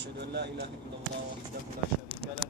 أشهد أن لا إله إلا الله وحده لا شريك له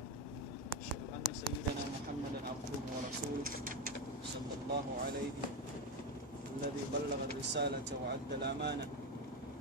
أشهد أن سيدنا محمدا عبده ورسوله صلى الله عليه الذي بلغ الرسالة وعد الأمانة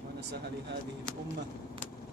ونصح لهذه الأمة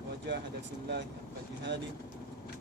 وجاهد في الله حق جهاده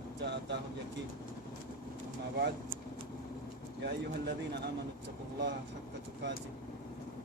حتى أتاه اليقين. أما بعد، يا أيها الذين آمنوا اتقوا الله حق تقاته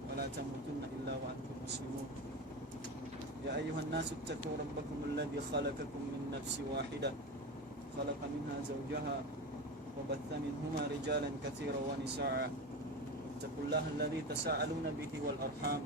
ولا تموتن إلا وأنتم مسلمون. يا أيها الناس اتقوا ربكم الذي خلقكم من نفس واحدة خلق منها زوجها وبث منهما رجالا كثيرا ونساء. اتقوا الله الذي تساءلون به والأرحام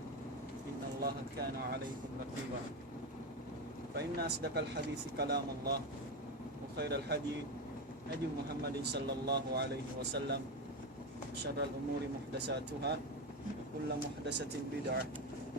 إن الله كان عليكم رقيبا. فإن أصدق الحديث كلام الله وخير الحديث هدي محمد صلى الله عليه وسلم. شر الأمور محدثاتها وكل محدثة بدعة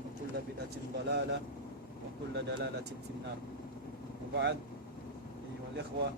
وكل بدعة ضلالة وكل دلالة في النار. وبعد، أيها الإخوة،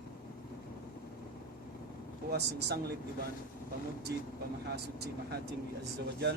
هو سنسانglid iban pamujid pamahasuci mahating azza wa jal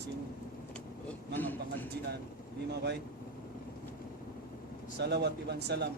sin mga pangadjian lima bay salawat iban salam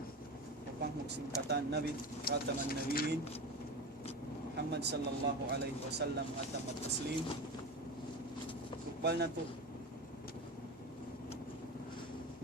kapang singkatan nabi khataman nabiyin Muhammad sallallahu alaihi wasallam atamat taslim kupal na to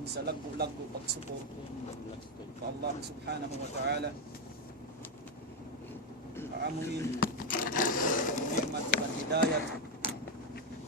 sa lagu-lagu pagsuport pa Allah subhanahu wa ta'ala amuin nikmat dan hidayat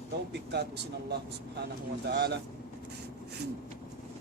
taufik katusin Allah subhanahu wa ta'ala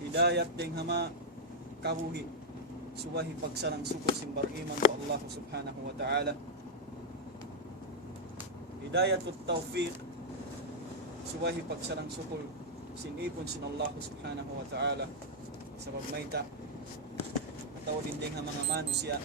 hidayat ding hama kabuhi suwahi pagsarang suko simbar iman ko Allah subhanahu wa ta'ala hidayatut taufiq suwahi pagsarang sukol sinipon sin Allah subhanahu wa ta'ala sabab mayta ataw dinding ha mga manusia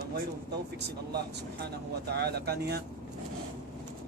pangwayron tawfik sin Allah subhanahu wa ta'ala kaniya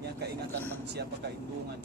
niya kaingatan manusia pakaindungan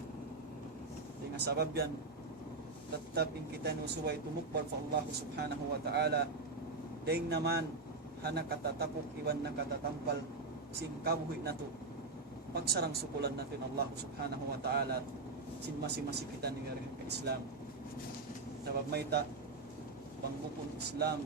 nga sabab yan tatabing kita no suway tumukbar fa Allah subhanahu wa ta'ala ding naman hana katatapok iban na katatampal sin kabuhi na to pagsarang sukulan natin Allah subhanahu wa ta'ala sin masi kita ni nga Islam sabab mayta pangkupon Islam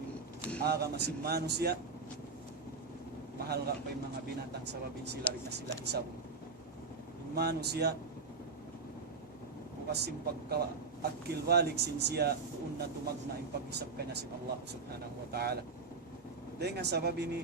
aga masin manusia mahal ka pa yung mga binatang sababin sila rin na sila hisab manusia bukas yung pagka-akilwalik sin siya doon na tumag na yung pag-isap ka na si Allah subhanahu wa ta'ala dahil nga sababin ni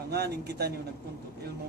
hanganin kita niyo nagtuntut ilmu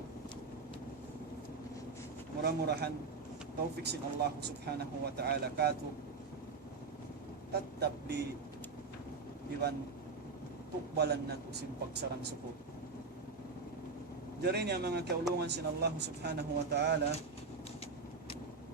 murah-murahan taufik sin Allah subhanahu wa ta'ala katu tatap di iwan tukbalan na sin pagsarang suko diri niya mga kaulungan sin Allah subhanahu wa ta'ala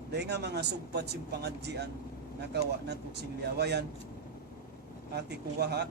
dahil nga mga sugpat sin pangadjian nakawa na sin liawayan ati kuwaha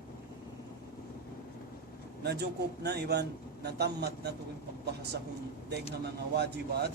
na jukop na iwan natamat na tuwing pagbahasahon dahil nga mga wajibat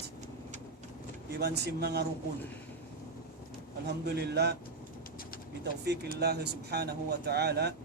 iwan sin mga rukun alhamdulillah bitawfikillah subhanahu wa ta'ala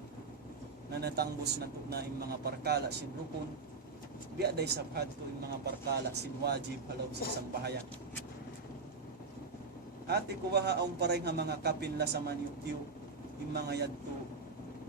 na natangbos na tugnaing mga parkala sin rukun biya day sabhad to yung mga parkala sin wajib halaw sa sampahayan ati ko waha ang paray nga mga kapin la sa maniyutiw yung mga yadto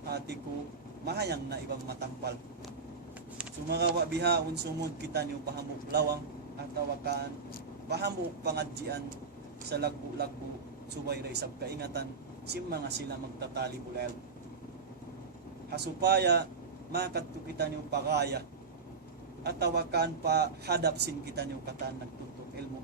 ati ko mahayang na ibang matampal sumagawa bihaon sumod kita niyo pahamok lawang at tawakan pahamok pangadjian sa lagu-lagu subay ray sab kaingatan sim mga sila magtatali bulel hasupaya makadto kita niyo pagaya at tawakan pa hadap sin kita niyo katan nagtutok ilmo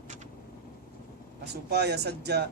hasupaya sadya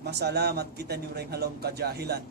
masalamat kita niyo ring halong kajahilan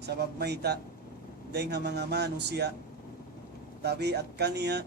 sabab mayta dahil nga mga manusia tabi at kaniya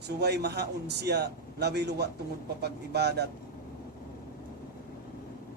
suway mahaon siya labi luwa tungod pa pag-ibadat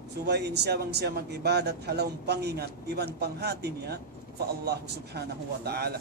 suway insyawang siya mag-ibadat halawang pangingat iban panghati niya fa Allah subhanahu wa ta'ala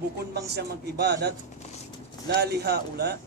bukon bang siya mag-ibadat la lihaula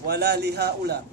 wala lihaula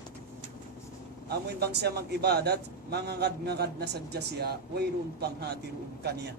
amoy bang siya mag-ibadat mangangad-ngangad na sadya siya wayroon panghati roon kaniya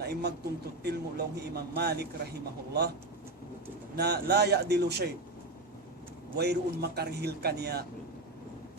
na imagtuntut ilmu lawhi Imam Malik rahimahullah na la ya'dilu shay wayroon makarihil kaniya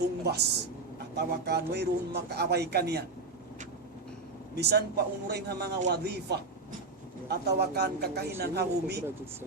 tumbas tawakan mayroon makaaway kaniya. Bisan pa unuring nga mga wadhifa atawakan kakahinan harumi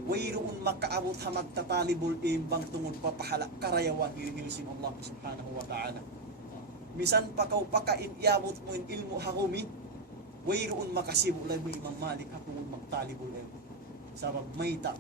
mayroon makaabot ha magtatalibul imbang tungod papahala karayawan hilsin Allah subhanahu wa ta'ala. Bisan pa kaw pakain iabot mo in ilmu harumi mayroon makasibulay mo imang malik hatungod magtalibul sabab mayta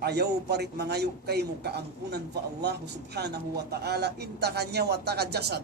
ayaw parit mangayo kay mo kaampunan pa Allah subhanahu wa ta'ala inta kanya wa taka jasad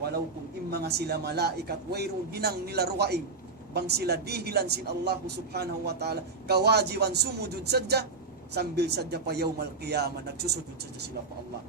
walau kung mga sila malaikat wayro ginang nila ruwain bang sila dihilan sin Allah subhanahu wa ta'ala kawajiban sumudud sadya sambil sadya pa yawmal qiyamah nagsusudud sadya sila pa Allah.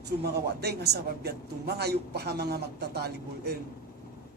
So mga waday nga sabab yan tumangayo pa mga magtatalibul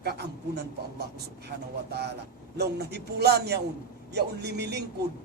kaampunan pa Allah subhanahu wa ta'ala long nahipulan yaun limilingkod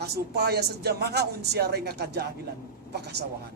hasupaya sadya mahaon siya rin nga kajahilan pakasawahan.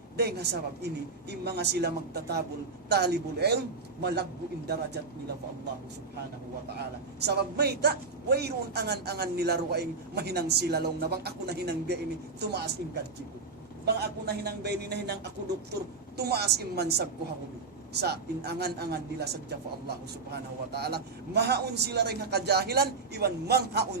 Day nga sabab ini, mga sila magtatabol, talibul ilm, malaggo in darajat nila pa Allah subhanahu wa ta'ala. Sabab mayta, wayroon angan-angan nila ruwaing mahinang silalong na bang ako na hinangga ini, tumaas in kadji ko. Bang ako na hinangga ini na hinang ako doktor, tumaas in mansag ko hakuli. Sa inangan-angan nila sa pa Allah subhanahu wa ta'ala, mahaon sila rin nga kajahilan, iwan manghaon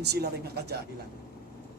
sila rin nga kajahilan.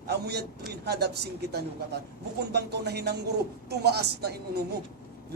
Amuyad tuwin hadap sing kita nyo kata. Bukun bang kau nahinang guru, tumaas na inuno mo.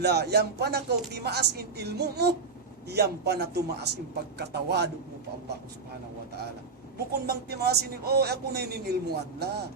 La, yan pa na kau timaas in ilmu mo, yan pa na tumaas in pagkatawado mo pa Allah subhanahu wa ta'ala. Bukun bang timaas in ilmu, ako na in ilmuan. La,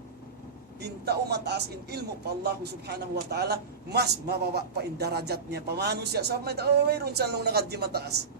inta mataas in ilmu pa Allah subhanahu wa ta'ala, mas mababa pa in darajat niya. Pamano siya, sa may mayroon siya lang nakadji mataas.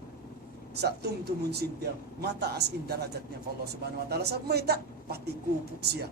Sa tumtumun sintiya, mataas in darajat niya pa Allah subhanahu wa ta'ala. Sa may ta, pati kupot siya.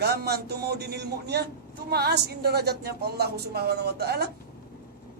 Gaman tumaw din ilmu niya, tumaas in darajat niya pa Allah subhanahu wa ta'ala,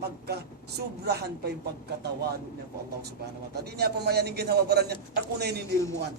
magkasubrahan pa yung pagkatawalo niya pa Allah subhanahu wa ta'ala. Di niya pamayaning ginawabaran niya, ako na ininilmuan.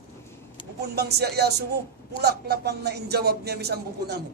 Bukun bang siya iyasubo, pulak lapang na injawab niya misang bukun amo.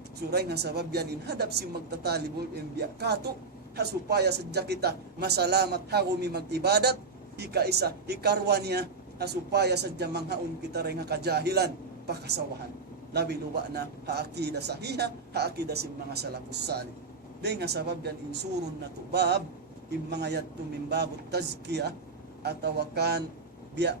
Suray nga sabab yan, inhadap si magtatalibol imbiya kato, hasupaya sadya kita, masalamat harumi mag-ibadat, ika-isa, ikarwa niya, hasupaya sadya manghaon kita rin nga kajahilan, pakasawahan. Labi luwa na haakida sahiha, haakida si mga salafus salih. Dahil nga sabab yan insurun na tubab, yung mga yad tumimbabot tazkiya, atawakan biya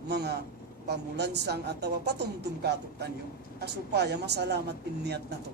mga pamulansang atawa patumtum katuktan yung asupaya masalamat inniyat na to.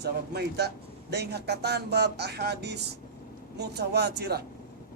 Sabab mayta, dahil hakatan bab ahadis mutawatira,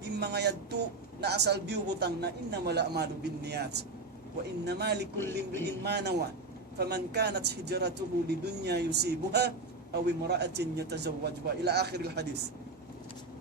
yung mga yad to na asal diubutang na inna mala amadu bin niyat, wa inna malikullin bihin manawa, faman kanat hijratuhu lidunya yusibuha aw imra'atin yatazawwajuha ila akhir hadis.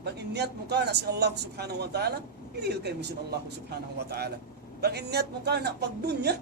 Bang inniyat mo kana si Allah subhanahu wa ta'ala, ilil kay mo sin Allah subhanahu wa ta'ala. Bang inniyat mo kana pag dunya,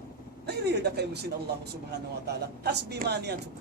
ilil da kay mo sin Allah subhanahu wa ta'ala. Hasbi maniyatuk.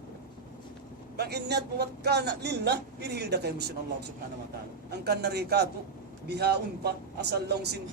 Bang inniyat mo kana lillah, ilil da kay mo sin Allah subhanahu wa ta'ala. Ang kanarikato bihaun pa asal long sin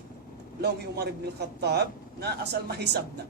long Umar ibn al-Khattab na asal mahisab na.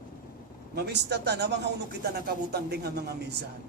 Mamistata na bang hauno kita nakabutang ding mga misan.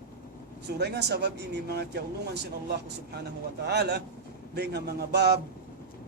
Suray nga sabab ini mga kiaulungan sin Allah subhanahu wa ta'ala ding mga bab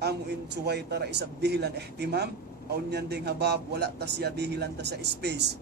amuin suway tara isab dihilan ihtimam aw nyan ding habab wala ta siya dihilan ta sa space.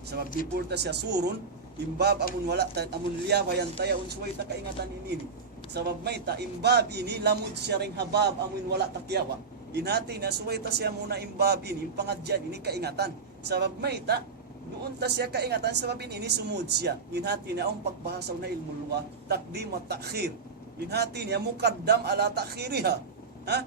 Sabab before ta siya surun imbab amun wala ta amun liyawayan taya un suway ta kaingatan ini. Sabab may ta imbab ini lamud siya ring habab amun wala ta kiyawa. Inati na suway ta siya muna imbab ini pangadyan ini kaingatan. Sabab may ta doon ta siya kaingatan sabab ini sumud siya. Inhati niya ang pagbahasaw na ilmu luwa, takdim at takhir. Inhati niya mukaddam ala takhiriha. Ha?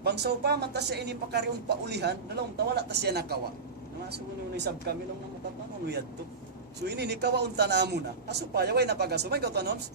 Bangsaw pa mata siya ini pakariun paulihan, nalong tawala ta siya nakawa. Namasuno ni sab kami long na matatan luyad to. So ini ni kawa unta na muna. Hasupaya way napagaso may katanons.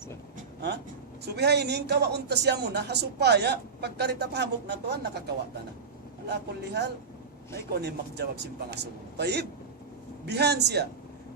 Ha? So bihay ini kawa unta siya muna, hasupaya pagkarita pahamok na tuan nakakawa ta na. Ala kullihal, na ikaw ni makjawab sim pangaso. Tayib. Bihan siya.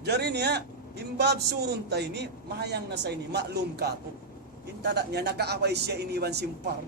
Jari niya, imbab surun tayo ni, mahayang nasa ini, maklum kato. Intada niya, nakaaway siya iniwan simpar,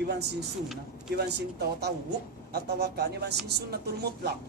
iwan sin sunna, iwan sin tawa-tawo, at tawakan, iwan sin sunna tulmutlak.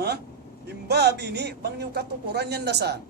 Ha? Imbab ini, bang yung katukuran yan nasan.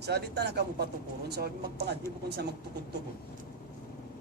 Sa dita na kamo patukuron, sa magpangadib kung siya magtukod-tukod.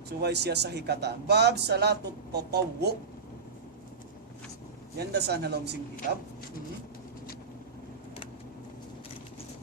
Suway siya sa hikatan. Bab salatot tatawo. Yan nasan halom sing kitab.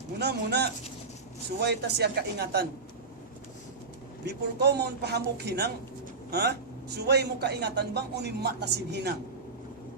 Muna, suway ta siya kaingatan. Before ko maun pahamok hinang, ha? Suway mo kaingatan bang unimma na sinhinang.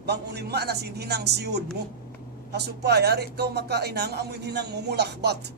Bang unimma na sinhinang siyud mo. Hasupay, ari ikaw makainang amoy hinang mo mulakbat.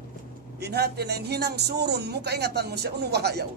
Inhati na hinang surun mo kaingatan mo siya unuwahayaw.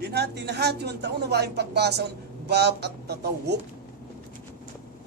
Inhati na hati yung taunawahing pagbasaon bab at tatawo.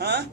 Ha?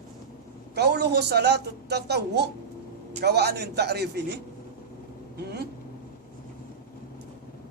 Kauluho salatu tatawo. Kawa ano yung ta'rif ini?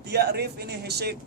Ta'rif ini Sheikh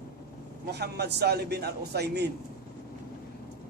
Muhammad Salih bin Al-Uthaymin.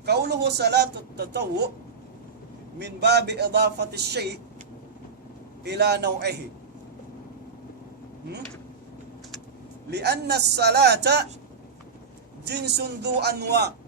Kauluhu salatu tatawo min babi idafati syai' ila naw'ihi. Lianna as-salata jinsun dhu anwa'.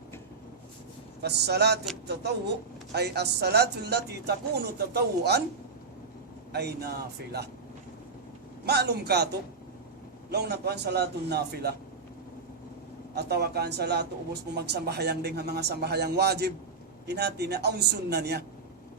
Fas-salatu at-tatawwu' ay as-salatu allati takunu tatawwu'an ay nafilah. Ma'lum ka to, law natuan salatun nafilah. Atawa kaan salatu ubos mo magsambahayang ding ha mga sambahayang wajib. Inhati na aun sunna niya.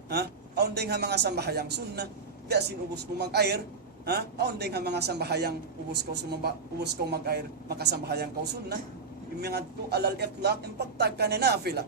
Ha? Aun ding ha mga sambahayang sunna. Diya sinubos mo mag-air. Ha? Aun ding ha mga sambahayang ubos ko mag-air. Makasambahayang kau sunna. Yung mga to alal itlaq, yung pagtag ka na nafila.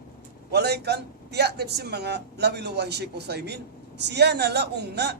Walay kan, tiyaktip si mga lawiluwahi Sheikh Uthaymin. Siya na laong na,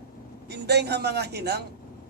inday ha mga hinang,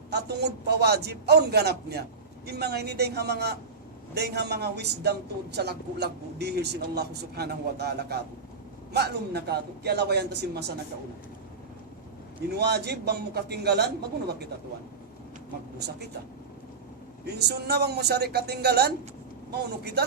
at tungod pa wajib, aun ganap niya. Yung mga iniday ha mga wisdom to sa lagbu-lagbu, dihil sin Allah subhanahu wa ta'ala kato. Ma'lum na kato, kaya lawayan tasim masa nagkauna. Inuwajib bang mukatinggalan, maguno ba kita tuwan? Magbusa kita. Insun na bang mo syari katinggalan, mauno kita?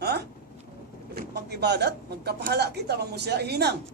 Ha? Mag-ibadat, magkapahala kita bang mo siya hinang.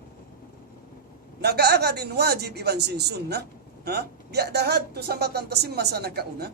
Nagaaga din wajib iban sin sunna. Ha? Biya dahad to sambatan tasim masa nagkauna.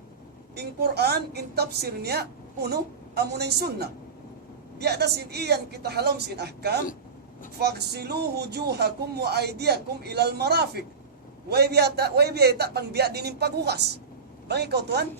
In Quran, in tafsir niya, uno, amo na yung sunnah. Biya da sin iyan kita halom sin ahkam, fagsilu wujuhakum wa aydiyakum ilal marafiq. Way biyata, pang biya din yung paghukas. Bang ikaw tuan,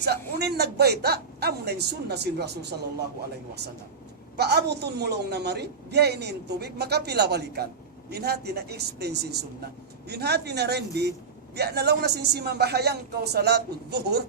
sa unin nagbayta, amo na yung sunnah sin Rasul sallallahu alaihi wasallam. Paabutun mo loong namari, biya inin tubig, makapila balikan. Inhati na explain sin sunnah. Inhati na rendi, biya nalaw na sin simambahayang kau salatul duhur,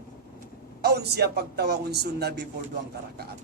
aun siya pagtawakon sunnah before duang karakaat.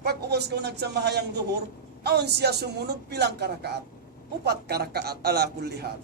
Pag ubos ko nagsamahayang duhur, aun siya sumunod pilang karakaat. 4 karakaat ala kulli hal.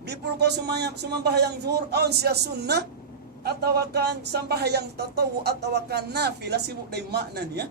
Before ko sumambahayang duhur, aun siya sunnah, atawakan sambahayang tatawu, atawakan nafila, sibuk day makna niya.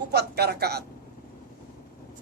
4 karakaat.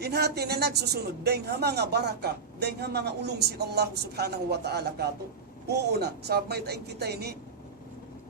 Inhati na nagsusunod, dahil ha mga baraka, dahil ha mga ulong sin Allah subhanahu wa ta'ala kato. Uuna, sa may taing kita ini,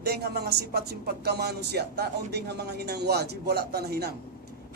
deng ha mga sipat sim pagkamano siya, taon deng ha mga hinang wajib, wala ta na hinang.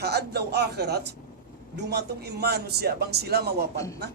Haadlaw akhirat, dumatong imano siya, bang sila mawapat na.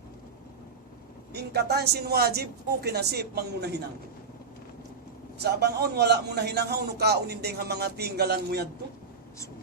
Ingkatan sin wajib, okay na sip, mang muna hinang. Sa abang on, wala muna hinang, hauno kaunin deng ha mga tinggalan mo yadto.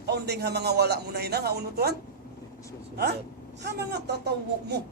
Aun deng ha mga wala muna hinang, hauno tuan? Ha? Ha mga tatawo mo.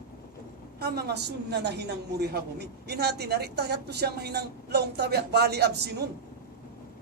Ha mga sunna na hinang muriha kumi. Inhati na rin, tayat to siya mahinang laong tabi at bali absinun.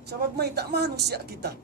Sabab may tamano siya kita.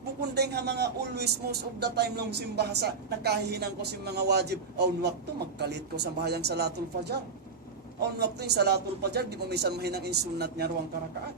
Bukundeng ha mga always most of the time long simbahasa, nakahihinang ko si mga wajib. Aun wakto, magkalit ko sa bahayang salatul fajar. Aun wakto yung salatul fajar, di mo misan mahinang insunnat niya ruang karakaat.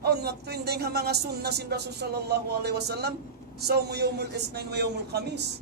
Aun wakto yung ha mga sunna sin Rasul sallallahu alaihi wasallam, sawmu yawmul isnain wa yawmul khamis.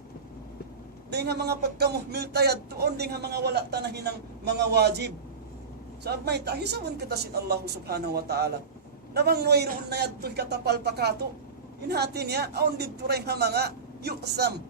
Ding nga mga pagkamuhmil tayad tuon, ding nga mga wala tanahin ng mga wajib. Sabi may tahisawin kita sin Allah subhanahu wa ta'ala. Nabang noyroon na yad katapal pakato. Inhati niya, aun dito rin nga mga yuksam.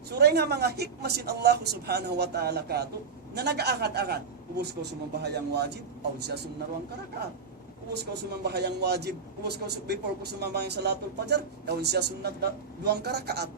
Suray nga mga hikma sin Allah subhanahu wa ta'ala kato, na nag-aakad-akad. Ubus ko sumambahayang wajib, aun siya sumnaruang karakaat. Ubus ko sumambahayang wajib, ubus ko before ko sumambahayang salatul fajar, aun siya sunnat duang karakaat.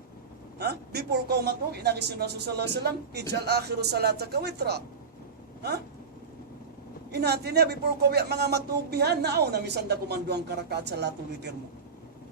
Ha? Before ko matug, inagisin Rasul sallallahu alaihi wasallam, ijal akhiru salataka witra. Ha? Inhati niya, before ko mga matugbihan, naaw na misanda kumanduang karakaat sa latul witir mo.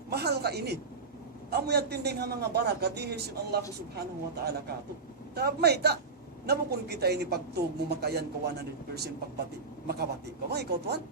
Mahal ka ini. Amo yan tinding ha mga baraka, dihil sin Allah subhanahu wa ta'ala kato. Tab may ta, nabukun kita ini pagtug mo makayan ko 100% pagpati, makapati ka. Mga ikaw tuwan?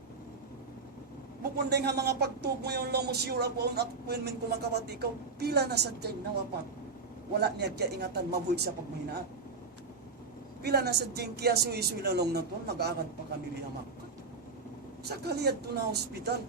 Bukun ding ha mga pagtug mo yung long mo sure ako at appointment ko makapati ikaw, pila na sa dyan nawapat. Wala niya kaya ingatan, mabuhay sa pagmahinaat. Pila na sa dyan kaya suy-suy na long na to, nag-aakad pa kami liya makat. Sa kaliyad to na hospital.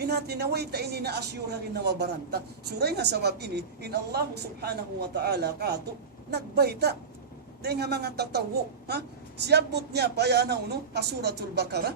Inati na way ta ini na asyura rin na wabaranta. Suray nga sabab ini, in Allah subhanahu wa ta'ala kato, nagbayta. Dahil nga mga tatawo, ha? Siyabot niya, paya na uno, asuratul Bakara,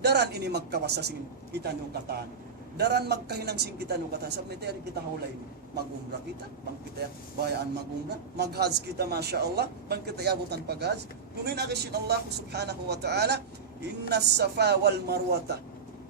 daran ini magkawasasin kita nung kataan. Daran magkahinangsin kita nung kataan. Sa miteri kita hulay, mag-umra kita, bang kita bayaan mag-umra, mag-hajj kita, masya Allah, bang kita yabutan pag-hajj. Nunin agisin Allah subhanahu wa ta'ala, inna safa wal marwata,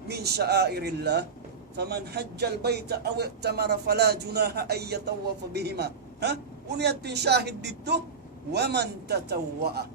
min sya'airillah faman hajjal baita aw i'tamara fala junaha ay yatawafa bihima. Ha? Uniyat tin syahid dito wa man tatawwa.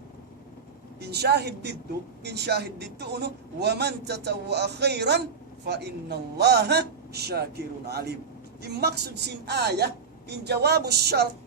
In syahid dito uno wa man tatawwa khairan fa innallaha syakirun alim. In maksud sin aya in jawabus syart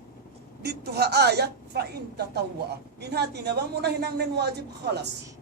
dito ha aya fa in tatawwa. In hati na bang muna hinangnan wajib khalas.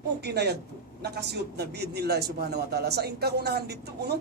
Okay na yan po. Nakasiyot na biidnillah subhanahu wa ta'ala. Sa inkakunahan dito, uno?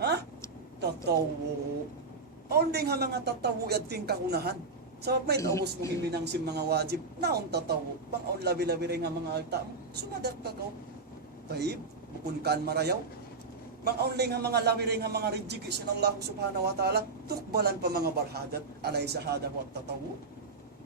Ha? Tatawo. Paunding ha mga tatawo at tingkakunahan. Sabab may tawas mong himinang sim mga wajib. Naon tatawo. Bang labi-labi rin nga mga alta mo. Sumadak ka ko. Tahib. Bukun kan marayaw. Bang onling ha mga labi rin nga mga rijik. Sinallahu subhanahu wa ta'ala. Tukbalan pa mga barhadat. Alay sahada mo at tatawo.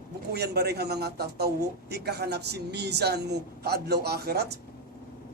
Bukuyan ba rin ang mga tatawo, ikahanap sin mizan mo kaadlaw akhirat?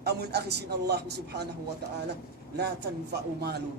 Amun akisin Allah subhanahu wa ta'ala, la tanfa'u malun,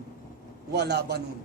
wala banun.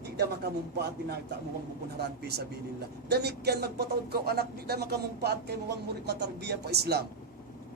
Di da makamumpaat tinagta mo bang bukunharan fi sabilillah. Damik yan magpatawad ka anak, di da makamumpaat kay mo bang murid matarbiya pa Islam.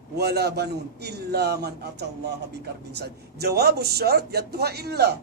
Wala banun, illa man atallaha bikarbin sad. Jawabus syart, yatuha illa.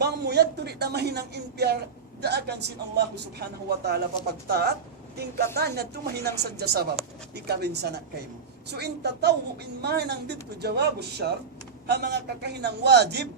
Bang mo yadto di da mahinang impyar, daagan sin Allah subhanahu wa ta'ala papagtaat, tingkatan na tumahinang sadya sabab, ikawin sana kayo. So in tatawu, in mahinang dito, jawabus syar, ha mga kakahinang wajib,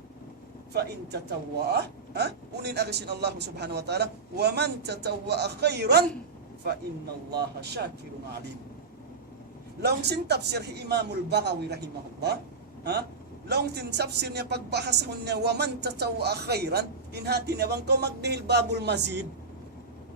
fa in tatawwa, ha? Unin agasin Allah subhanahu wa ta'ala, wa man tatawwa khairan, fa inna Allah syakirun alim. Laung sin tafsir Imamul Bakawi rahimahullah, ha? Laung tinsapsir niya pagbahasahon niya, waman tatawwa khairan, inhati niya bang magdihil babul mazid,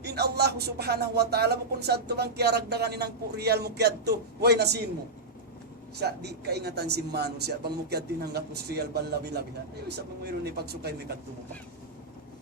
in Allah subhanahu wa ta'ala mo kung saan ito bang kiaragdagan ng real mo kiyad to, way nasin mo. Sa di kaingatan si Mano, siya bang mo kiyad tinanggap mo real balabi-labihan, ay isa bang mayroon ni pagsukay may kadto mo pa.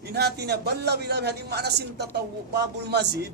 Inhati niya balabi-labihan, yung maanasin tatawo, babul mazid,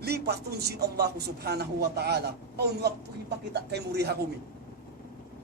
lipatun sin Allah subhanahu wa ta'ala, paun waktu ipakita kay muriha kumi.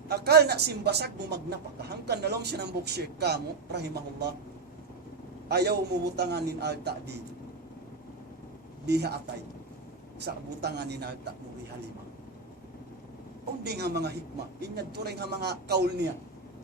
Akal na simbasag mo magnapakahangkan na lang siya ng buksir kamo, rahimahullah. Ayaw mo butanganin alta di diha atay. Sa butanganin alta mo ihalima. O di nga mga hikma, inyad turing nga mga kaul niya.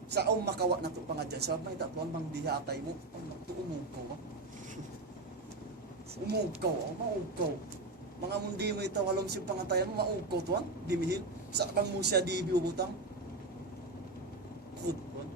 Sa ang makawa na ito pangadyan, sa may tatuan bang diha atay mo, ito umugkaw. Umugkaw, maugkaw. Mga mundi mo itawalom si pangatayan mo, maugkaw tuan, dimihil. Sa kang mo siya di biubutang. Khudbun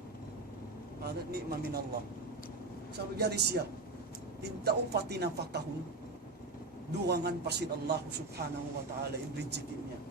ada nikmah min Allah. Sabi dari siya intao pati na fakahun duwangan pasin Allah subhanahu wa ta'ala in rizki niya.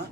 Ha?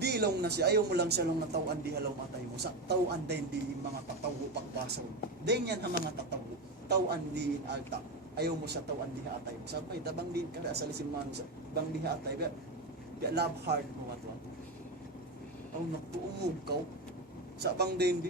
Di long na siya, ayaw mo lang siya lang natawan di halaw matay mo. Sa tawan din di mga tatawo pagpasaw. Din yan ang mga tatawo. Tawan di alta. Ayaw mo sa tawan di atay mo. Sabi tabang din ka sa lisimman sa bang di atay. Di love hard mo ato. Ang nagtuumog ka sa bang din.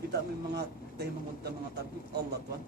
Kita may mga tayo mga tabi Allah tuan.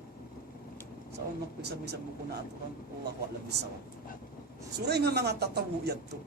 Sa unang pisang-pisang mo na ato Allah wa la bisaw. Suray nga mga tatawo yan to.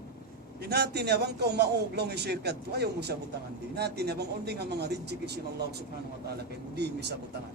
Inati niya bang kau mauglong i-shirkat to, ayaw mo siya butangan din. Inati niya bang undi nga mga rijikisyon Allah subhanahu wa ta'ala kay mo di mi sa butangan.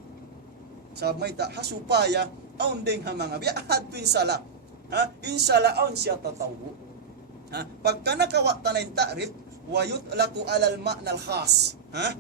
Sa may ta hasupaya undi nga mga biyahat to insala. Ha? Insala on siya tatawo. Ha? Pagka nakawa tanay ta'rif, wayut laku alal ma'nal khas. Ha?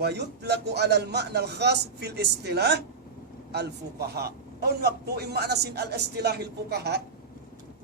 Wayut laku alal ma'nal khas fil istilah al-fuqaha. On waktu imanasin al-istilahil fuqaha,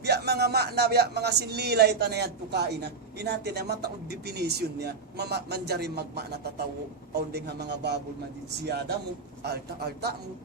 biya mga makna, biya mga sinlilay tanayat tukain na, inatin na mataod definition niya, manjarin magmakna tatawo, aunding ha mga babol madin siyada mo, alta mo,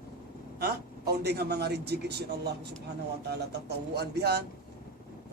ha? Aunding ha mga rijikisyon Allah subhanahu wa ta'ala, tatawuan bihan,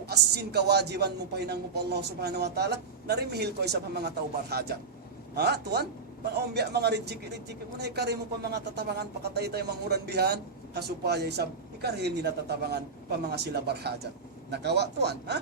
asin kawajiban mo pahinang mo pa Allah subhanahu wa ta'ala, narimihil ko isa pa mga tao barhajan. Ha? Tuan? Pang-umbya mga rijik mo na ikari mo pa mga tatabangan pakatay tayo manguran bihan, kasupaya isab, ikarihil nila tatabangan pa mga sila barhajan. Nakawa tuan, ha?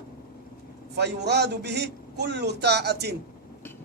fayuradu bihi kullu ta'atin.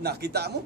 Nakita mo?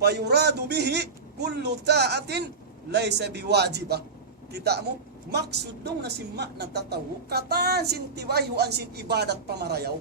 Fayuradu bihi kullu ta'atin laysa biwajibah. Kita mo? Maksud dong na simma na tatawo, katan sin tiwayuan sin ibadat pamarayaw.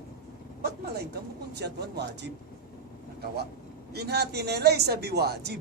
Ba't malain ka mo kung siya tuwan wajib? Nakawa. Inhati na laysa biwajib.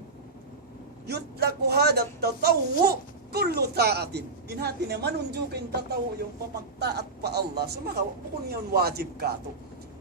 Yutlaku hadat tatawo kullu ta'atin. Inhati na manunjukin tatawo yung papagtaat pa Allah. So makawa, kung yun wajib ka to.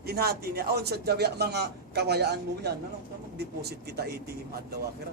Inhati niya, aon sa jawi mga kawayaan mo yan, ano, mag-deposit kita ATM at dawakira.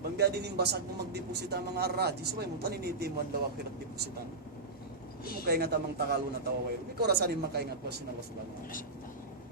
Bangga din yung basag mo mag-deposit ang mga arati, so mo tanin ATM at dawakira at depositan. Hindi mo kaya nga tamang takalo na tawaway. Hindi ko rasanin makaingat po sinalasalan mo.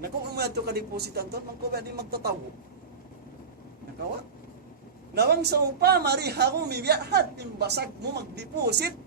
Naku, umaya ito ka-depositan to, magkubaya din magtatawo. Nakawa? Nawang sa upa, mariha ko, may biyahat, yung basag mo mag-deposit,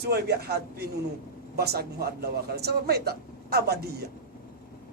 so ay biyahat, pinuno, basag mo at dawakira. Sa may abadiya.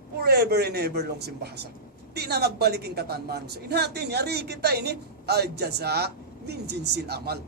Forever and ever long simbahasa. Di na magbaliking katanman sa inhatin, yari kita ini, al-jaza, min jinsil amal.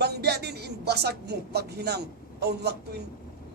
Bangbiya din inbasag mo, paghinang, aun waktu in,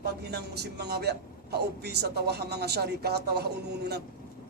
paghinang mo si mga biya, haupi sa tawaha mga syarika, tawaha ununo na,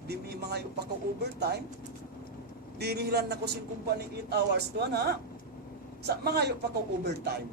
di may mga upakaw overtime, dinihilan na ko sin kumpany 8 hours to, ha? Sa mga upakaw overtime,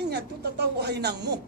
inya to tatawa, hainang mo,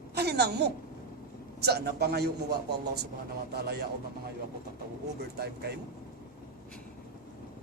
saan na pangayo mo ba po Allah subhanahu wa ta'ala yaon na pangayo ako tatawo overtime kayo mo?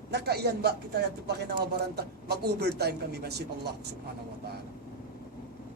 Nakaiyan ba kita yato pa kinamabaranta mag-overtime kami ba si Allah subhanahu wa ta'ala?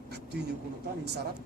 Katinyo kuno kanin sarap.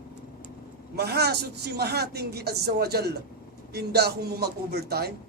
Mahasot si mahatinggi azza wa jalla. Indahong mo mag-overtime.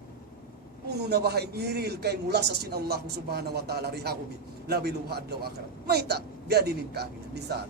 Puno na bahay iril kay mula sa sin Allah subhanahu wa ta'ala rihakubi. Labiluha adlaw akhirat. Maita, biadinin ka akin. Lisan.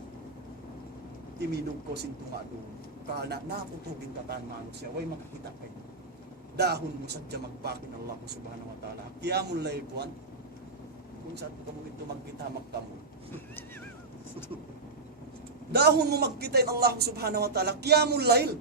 Timidog ko sintumado. Kana naputugin tatan manusia way makakita kayo dahon mo sadya magbakin Allah subhanahu wa ta'ala qiyamul layl puan kung saan ka mo ito magkita magkamo dahon mo magkitain Allah subhanahu wa ta'ala qiyamul layl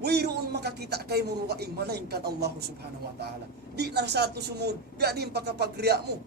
way roon makakita kayo mo ruwaing malaingkan Allah subhanahu wa ta'ala di na sa ato sumud di din pagkapagriya mo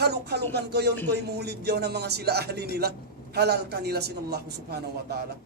haluk-halukan ko yun ko'y muhulid yaw ng mga sila ahli nila halal ka nila sin Allah subhanahu wa ta'ala.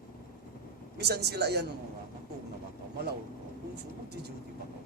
Bisan sila yan, matug na baka, malaw, kung sumog, tijudi pa ko.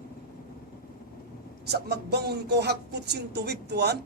Sa magbangon ko, hakput sin tuwid tuwan,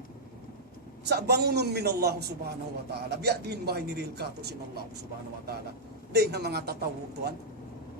sa bangunon min Allah subhanahu wa ta'ala, biya din bahay ni Ril Kato sin Allah subhanahu wa ta'ala. Dahil na mga tatawo tuwan,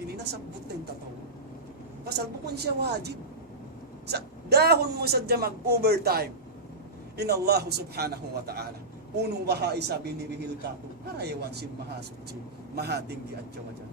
ini nasabot na yung tatawo. Pasal bukon siya wajib. Sa dahon mo sadya mag-overtime, in Allah subhanahu wa ta'ala. Unong bahay sabi ni Rihil Kato, karayawan sin mahasot sin mahatinggi at jawajan.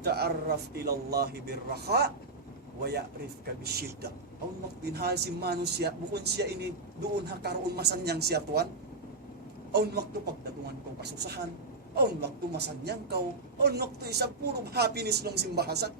Ta'arraf ilallahi birraha wa ya'rif ka bisyidda. Aun maktinhal si manusia, bukon siya ini doon hakaroon masanyang siya tuwan. Aun waktu pagdatungan ko kasusahan, aun waktu masanyang kau, aun waktu isa puro happiness nung simbahasa.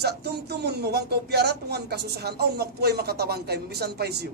Sa tumtumun mo, wang kau piara tungan kasusahan, aun waktu ay makatawang kay bisan pa isyo.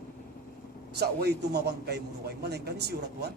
Sa way tumawang kay mo ay malay ka ni siyurat tuwan.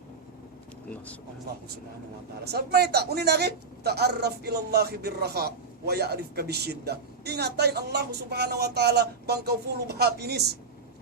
Allah subhanahu wa ta'ala. Sa mayta, uninaki, ta'arraf ilallahi birraha wa ya'rif ka bisyidda. Ingatain Allah subhanahu wa ta'ala bangkaw full of happiness.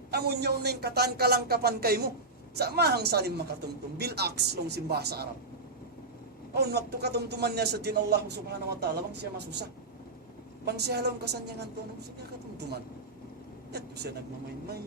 Amon nyo na yung katan kalangkapan kay mo. Sa mahang salim makatumtum, bil-aks long simba sa Arab. Aun waktu katumtuman niya sa din Allah subhanahu wa ta'ala, bang siya masusa. Bang siya halong kasanyangan to, nung siya katumtuman. Ito siya nagmamay-may.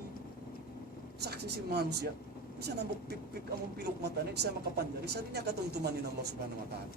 Saksi si manusia. Isa na magpipik among pilok mata na isa makapanjari. Isa din niya katuntuman ni Allah subhanahu wa ta'ala.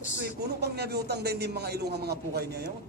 So, kuno bang niya biutang din din mga ilong mga pukay niya yun?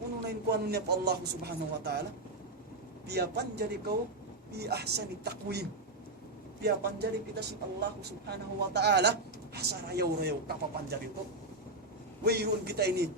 Kuno na yun kuano niya pa Allah subhanahu wa ta'ala. Piyapan jari kau di ahsani takwim. Piyapan jari kita si Allah subhanahu wa ta'ala. Hasarayaw-rayaw kapapan jari to. Wayroon kita ini.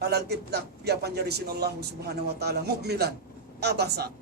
Alal itlak. Piyapan jari sin Allah subhanahu wa ta'ala. Muhmilan. Abasa.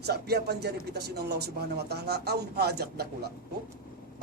Sa piyapan jari kita sin Allah subhanahu wa ta'ala, aun hajat dakula. To?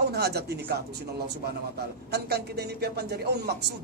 Aun hajat ini kato sin Allah subhanahu wa ta'ala. Hankan kita ini piyapan jari, aun maksud.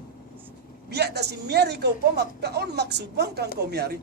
Biya da si miyari kau pamak, aun maksud bang kang kau miyari.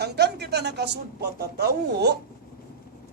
Hangkan kita nakasud patatawo,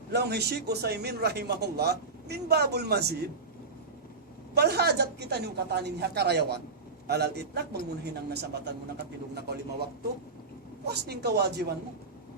lang Syekh Utsaimin rahimahullah, min babul masjid, balhajat kita niyo katanin niya karayawan. Alal itlak, mangmunahin ang nasabatan mo ng katilog na kau 5 waktu, was ning kawajiban mo.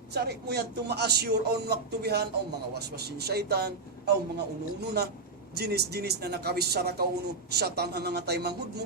Sari mo yan tuma-assure on waktubihan o mga waswasin syaitan o mga uno-uno na jinis-jinis na nakawis sara ka uno syatan ang mga tay manghud mo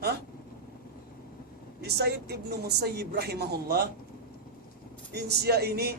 ha Sayyid Ibn Musayyib rahimahullah, in siya ini,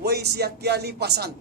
way siya kialipasan,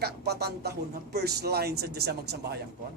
kapatantahon na first line sa siya magsambayang ko.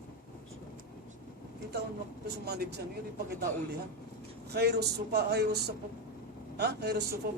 Kita on waktu sumanib siya niyo, di pa kita ulihan. Khairus sufa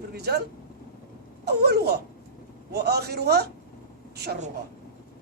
rijal, awaluha, wa akhiruha, syarruha.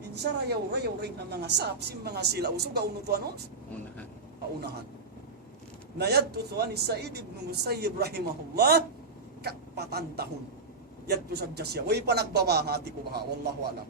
Insa rayaw ring ang mga sapsim, mga sila usog, kaunutuan ons? Paunahan. Nayad tutuan ni Said ibn Musayyib rahimahullah, kapatantahon. Yad to sadya siya. Way pa nagbabahati ko ba? Wallahu alam.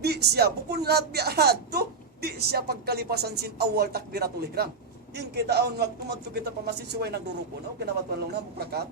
Di siya, bukun lahat biyahad to, di siya pagkalipasan sin awal takbiratul ihram. Yung kita aon waktu magto kita pamasid suway nagruruko na, o kinabatuan lang na, muprakat.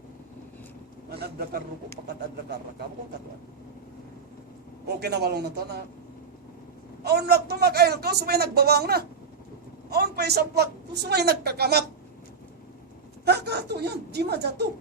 Manadrakar ruko, pakat adrakar raka, bukun katuan. O kinawalong na to na, aon waktu mag-ayl ko, suway nagbawang na. Aon pa isang waktu, suway nagkakamat. Kakato yan, di majato.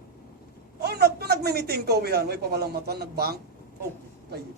Aon waktu nagmimiting ko, wihan, may pawalang mata, nagbang. Oh, kayo.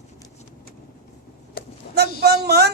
Nagbang man,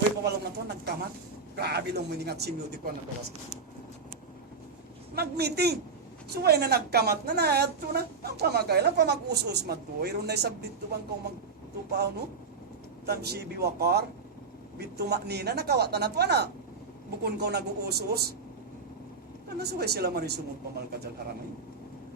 may pawalang mata, nagkamat. Grabe lang miningat si Mio, di ko nagawas. Mag-meeting. Suway na nagkamat na nayat to na. Ang pamagkailan, pamag-us-us matuwa. Iron na isang dito bang kung magtupaw, no? Tamsibi wakar, bitu maknina, nakawata na to na. Bukun ko nag-uus-us. Ano suway sila marisumod pa malkadjal haramay?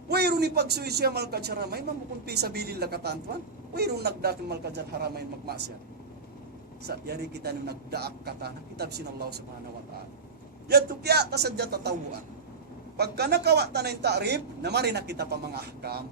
Wayro ni pagsuy siya malkadjal haramay, mamukun pisa bilil lakatantuan. Wayro nagdakil malkadjal haramay magmasyan. Sa yari kita nung nagdaak kata, kitab sin Allah subhanahu wa ta'ala. Yato kaya tasadya tatawuan. Pagka nakawata na yung ta'rif, naman rin kita pa mga ahkam.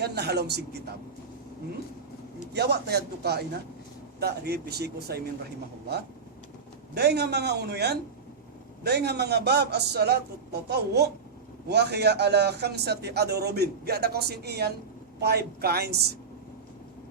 Yan nahalom sing kitab. Yawa tayad to kain na. Ta'rif, bisiko sa imin rahimahullah. Dahil nga mga uno yan, dahil nga mga bab as-salatu tatawu, wa kaya ala khamsati adrobin. Gada ko sin iyan, 5 kinds.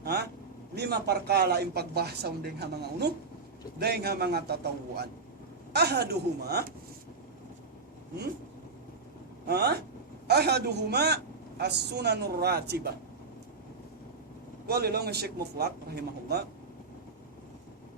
Ha? 5 parkala yung pagbahasa dahil nga mga uno, dahil nga mga tatawuan. Ahaduhuma, ahaduhuma as-sunanur ratibah. Walilong Sheikh Mutlaq rahimahullah,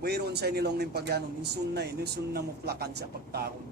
mayroon sa inilong ng pagyanon yung sunna mutlakan sa pagtaron.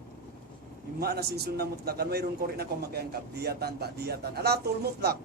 Yung maana sin sunna mutlakan, mayroon ko rin ako mag-angkap diyatan, ba'diyatan, alatul mutlak.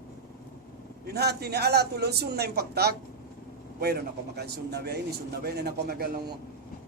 Yung hati niya alatul ang sunna yung pagtag. Mayroon ako makan sunna ba ini, sunna ba ini na pamagalang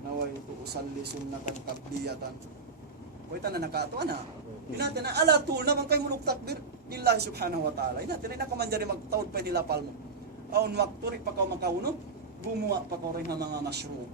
naway ito usalli sunnatan kabdiyatan. Kaya na nakatuan ha. Inatin na alatul naman kayo mulok takbir lillahi subhanahu wa ta'ala. Inatin na kamanjari magtaod pa nilapal mo. Aun wakturi pa ka makauno, bumuwa pa ko rin ng mga mushroom.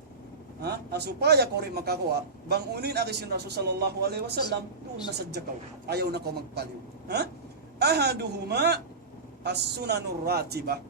Ha? Supaya ko rin makakuha, bang unin akin Rasul sallallahu alaihi wasallam, doon na sadya ka. Ayaw na ko magpaliw. Ha? Ahaduhuma as-sunanur ratibah.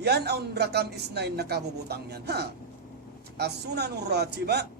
Yan ang rakam isnain na kabubutang yan. Ha? As-sunanur ratibah,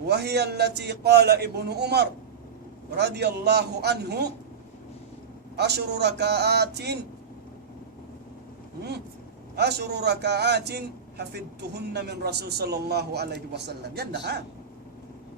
wahiya allati qala Ibnu Umar radiyallahu anhu, asyru raka'atin asyru raka'atin hafidtuhunna min Rasul sallallahu alaihi wasallam. Yan na ha.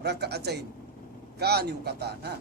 Raka'atain. Kaaniw katan ha.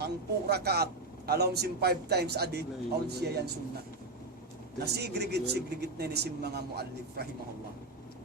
Hangpu rakaat. Alam sim 5 times a day. Aun siya yan sunnah. Nasigligit na ni sim mga muallif rahimahullah.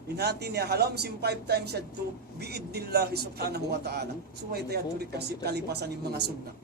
Inhati niya halam sim 5 times a to biidnillahi subhanahu wa ta'ala. Suway tayo tulik kasi kalipasan ng mga sunnah.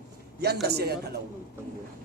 Yan na siya yan halaw.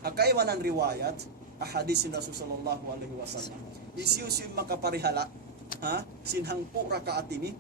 Hakaiwan ang riwayat, ahadis sin Rasul sallallahu alaihi wasallam. Isiyo makaparihala, ha? Sinhangpo rakaat ini,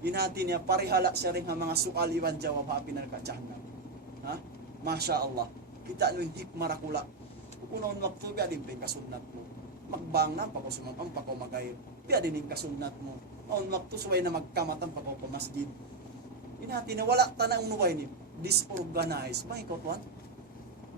inhati niya parihala siya rin ang mga sual iwan jawab hapi na nagkatsahan. Ha? Masya Allah. Kita nung hikmah rakula. Kukunaon waktu, biya din ping kasunat mo. Magbang na, pako sumapang, pako magayib. Biya din yung kasunat mo. Noon waktu, suway na magkamatan, pako pa masjid. Inhati na wala tanang nuway ni disorganized. May ikaw tuwan?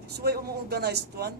Suway umu-organize tuwan,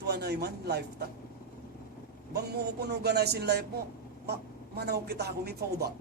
tuwan na iman, life ta. Bang mo kung organize in life mo, manaw kita ako may fauda.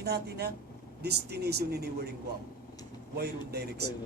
Inhati na, destination ni Waring Guam. Wayrun direction.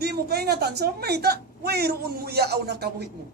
Di mo kayo ngatan, sa mayta, wayroon mo yaaw na kabuhit mo.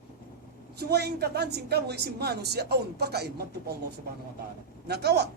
Suway ingkatan, sing kabuhit si Mano, siya awn, pakain, magtupa Allah subhanahu wa ta'ala. Nakawa,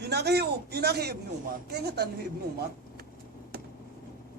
inaki Ibn Umar, kaya ngatan ni Ibn Umar,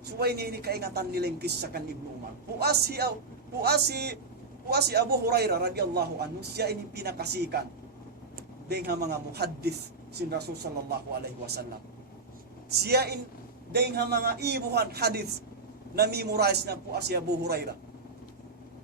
suway ni kaingatan nila yung kisya kan Ibn Umar. Puas si Abu Hurairah radiyallahu anhu, siya ini pinakasikan. Dahil nga mga muhaddith sin Rasul sallallahu alaihi wasallam. siya in dahil nga mga ibuhan hadith na memorize na po si Abu Hurairah.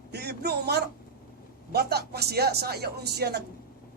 Ibnu Umar, bata pa siya, sa iyaon siya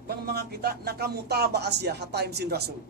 mga kita, nakamutaba siya hatayim sin Rasul.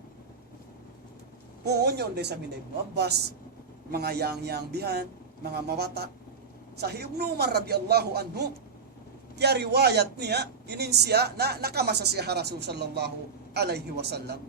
Puon yun, dahil sabi na Ibnu Abbas, mga yang bihan, mga mabata. Sa Ibnu Umar radiyallahu anhu, kaya riwayat niya, inin siya na nakamasa siya Rasul sallallahu alaihi wasallam.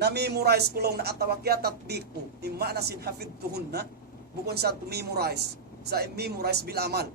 Na-memorize ko lang na atawakya tatbik ko. Imma na sinhafid tuhun na. Bukon sa to-memorize. Sa memorize bil amal.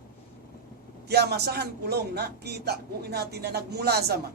Kaya masahan ko lang na kita ko inati na nagmulazama.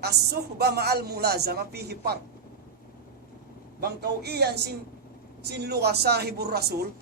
As-suhba ma'al mulazama fihi par. Bangkaw iyan sin luka sahibur rasul.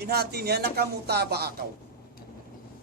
Inati niya nakamutaba akaw.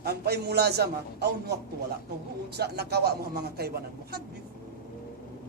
Ang pa'y mulazama, aw nuwakto wala. Kung sa nakawa mo mga kaibanan mo. Hadith.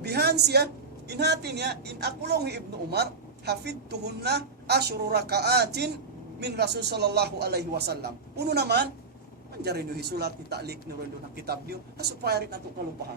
Bihan siya. Inhati niya, in akulong ni Ibnu Umar, hafidtuhun na asyuru rakaatin min Rasul sallallahu alaihi wasallam. Uno naman, manjarin nyo hisulat, italik nyo rin doon ang kitab nyo, nasupaya rin nato kalupahan.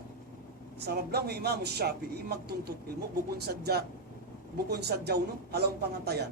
Sa mablang ni Imam Shafi'i, magtuntut ilmo, bukon sadyaw no, halawang pangatayan,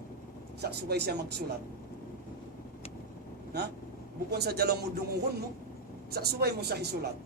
sa subay siya magsulat. Na? Bukon sadyaw lang mo dunguhon mo, sa subay mo siya hisulat.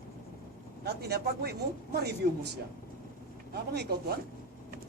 Natin na, pag-uwi mo, ma-review mo siya. Habang ikaw tuan,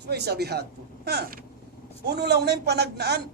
may sabihat po. Ha? Uno lang na yung panagnaan,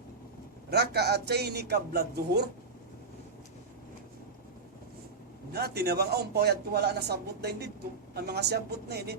raka'atayni kabla dhuhur. Natin na bang pawayat ko wala na sabot na hindi dito. Ang mga sabot na hindi.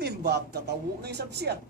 Mimbab tatawo na yung sabsiya.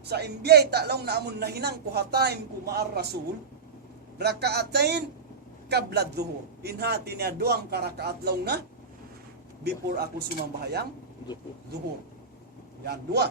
Sa imbiyay talong na amon na hinang kuhatayin ko maar rasul, raka'atayn kabla dhuhur. Inhati niya doang karakaat lang na before ako sumambahayang duhur. Yan, dua.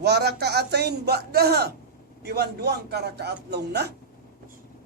Warakaatain ba'daha. Iwan duang karakaat lang na.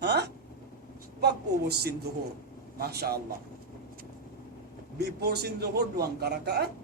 Ha? Pag-uwas sin duhur. Masya Allah. Before sin duhur, duang karakaat.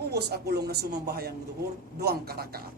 Ubos ako lang na sumambahayang duhur, duang karakaat.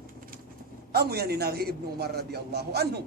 Amo yan ni Nari Ibnu Umar radiyallahu anhu.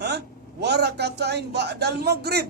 Ha? Warakaatain ba'dal maghrib.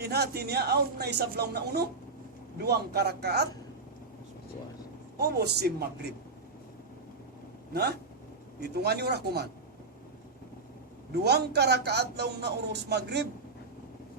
Inhati niya, out na isablaw na uno. Duang karakaat. Ubos si maghrib. Na? Ito nga niyo rakuman. Duang karakaat lang na urus maghrib.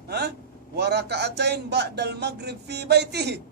Ha? Warakaatain ba'dal maghrib fi baitihi.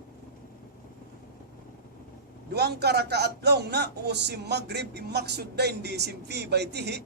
Duang karakaat lang na urus si maghrib imaksud dain di sim fi baitihi.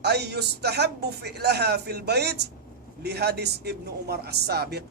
Ay yustahabbu fi'laha fil bait li hadis Ibnu Umar as-sabiq.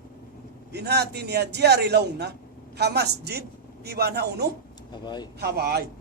Inhati niya jiyari law na hamasjid iban ha uno habay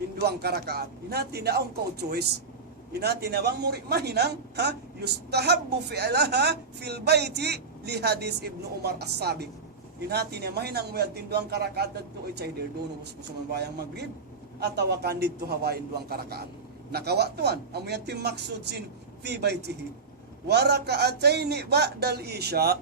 induang karakaat. Inhati na ang choice. Inhati na bang muri mahinang ha yustahabbu fi'laha fil baiti li hadis Ibnu Umar as-sabiq. Inhati niya mahinang mo tinduang karakaat at to ichay der dono musuman bayang maghrib atawa kandid to habay induang karakaat. Nakawa tuan amo yan tim maksud sin fi baitihi. Waraka'ataini ba'dal isya,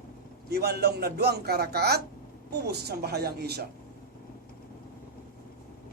iwan lang na duang karakaat, ubos sa bahayang isya.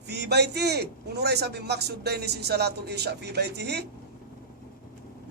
Fi baitihi, unuray sabi maksud day ni sin salatul isya fi baitihi,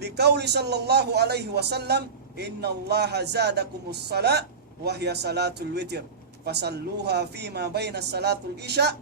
liqauli sallallahu alaihi wasallam, inna allaha zadakumus sala, wahya salatul witir, fasalluha fima bayna salatul isya,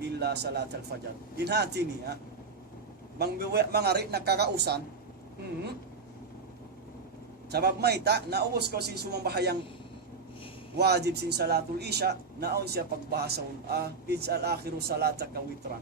illa salatul fajar. Inhati niya, mga rin nakakausan, sabab may naubos ko sin sumambahayang wajib sin salatul isya, naon siya pagbahason, it's al-akhiru salata ka witran.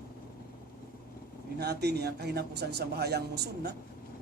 Inhati niya, kahinapusan sa bahayang musun na,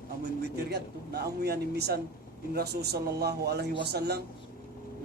amun witir yato, naamuyan ni misan in Rasul sallallahu alaihi wasallam,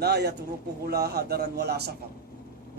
la yatrukuhu la hadaran wala safar.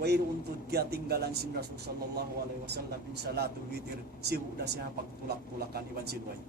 Wairu untud kya tinggalan sin Rasul sallallahu alaihi wasallam in salatul witir, sihu na siya pagtulak-tulakan iban sinway.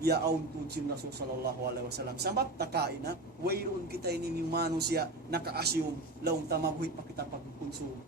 Ya aun kun sin Rasul sallallahu alaihi wasallam sabab takain na wayron kita ini mano siya naka-assume laung tamabuhit pa kita pagkonsum.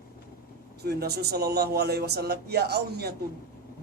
So in Rasul sallallahu alaihi wasallam ya aun niya to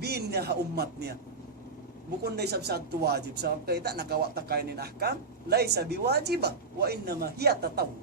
bin niya ummat niya. Bukon day sabsat to wajib sabab kita nakawa takain ni ahkam laysa biwajiba wa innama hiya tataw.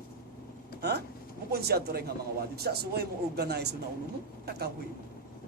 Ha? Bukon siya to ring mga wajib sa suway mo organize na uno mo nakahuy.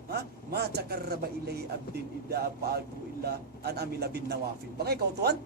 Ha? Ma takarraba ilay abdin idda fa'altu illa an amila bin nawafil. Bangay ikaw tuan?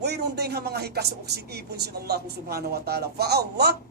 Wayron din nga mga hikasok sin ipon sin Allah subhanahu wa ta'ala. Fa Allah,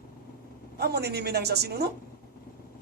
amo niniminang sa sinuno?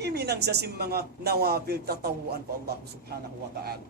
Iminang sa sin mga nawafil tatawuan pa Allah subhanahu wa ta'ala.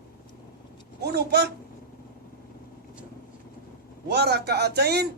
Uno pa, wa raka'atain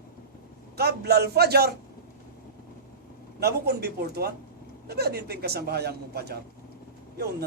qabla al-fajr. Nabukon before tuan. Nabi din ping kasambahayang mo fajar. Yun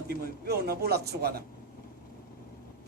nabulat suka na.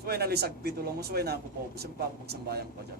Suway na lisag pitulo mo, suway na ako po, simpa ako magsambayang fajar.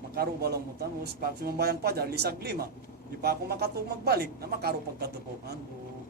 Makaro ba lang mo tamo, pag sumambayang fajar, lisag 5. Di pa ako makatug magbalik, na makaro pagkatupo. Ano?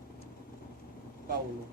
Paulo.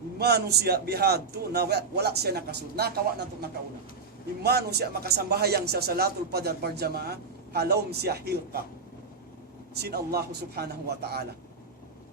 Imano siya bihadto na wala siya nakasunod. Nakawa na ito nakauna. Imano siya makasambahayang siya sa Salatul Fajr par jamaah. Halawm siya hilka. Sin Allah subhanahu wa ta'ala.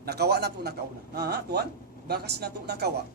Nakawa na ito nakauna. Ha, tuan? Bakas na ito nakawa.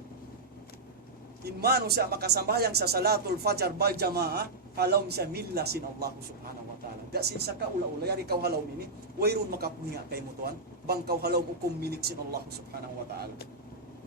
Imano siya makasambahayang sa Salatul Fajr par jamaah. Halawm siya milla sin Allah subhanahu wa ta'ala. Dahil sin sa kaula-ula, yari kaw halawm ini, wayron makapuhinga kay mo tuan. Bang kaw halawm ukum minik sin Allah subhanahu wa ta'ala.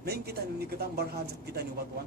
Naing kita ni kitang barhajat kita ni watuan.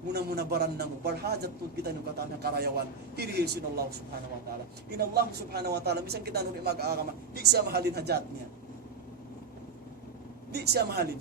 Muna-muna baran na mo, barhajat to kita ni kata ng karayawan. Tirihil sin Allah subhanahu wa ta'ala. In Allah subhanahu wa ta'ala, misang kita nung mag-aakama, di siya mahalin hajat niya. Di siya mahalin.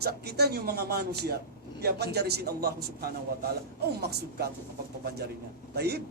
Sa kita niyo mga manusia, ya panjari sin Allah subhanahu wa ta'ala, ang maksud ka ito kapag papanjari niya. Taib,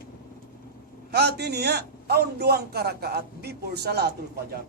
hati niya, ang duwang karakaat before Salatul Fajr.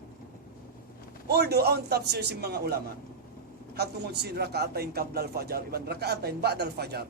Although, ang tafsir sin mga ulama, hatungod sin rakaatain qabla al-fajr, iban rakaatain ba'da al-fajr.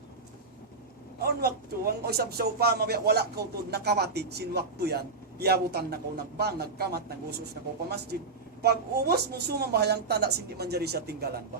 Aun waktu, ang usab-saw pa, wala ko to nakawatid, sin waktu yan, iyabutan na ko nagbang, nagkamat, nagusos na ko pa masjid. Pag ubos mo sumambahayang tanda, hindi man jari siya tinggalan pa.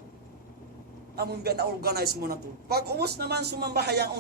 Amon biya na-organize mo na to. Pag ubos naman sumambahayang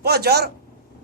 fajar,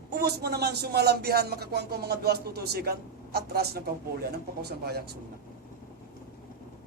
ubos mo naman sumalambihan, makakuha ko mga 2 to 2 second, atras na kampulya, ng pagkasambahayang sunnah.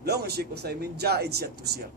Long Sheikh Usaymin, jaid siya to siya.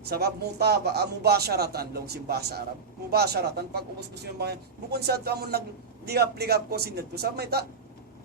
Sabab mutaba, mubasharatan, long simbasa Arab. Mubasharatan, pag ubos ko siya mga, bukon siya ito, amon nag-digap-ligap ko sinit ko. Sabab may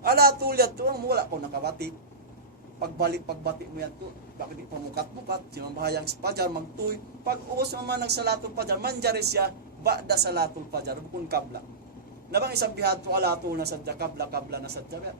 ala tulyat to, ang wala ko nakabati. Pagbati mo yan to, bakit di pamukat-mukat, simambahayang fajar, magtuy. Pag ubos naman ng Salatul Fajr, manjari siya, ba'da Salatul Fajr, bukon kabla. Nabang isang bihad to, ala to na sadya, kabla na sadya.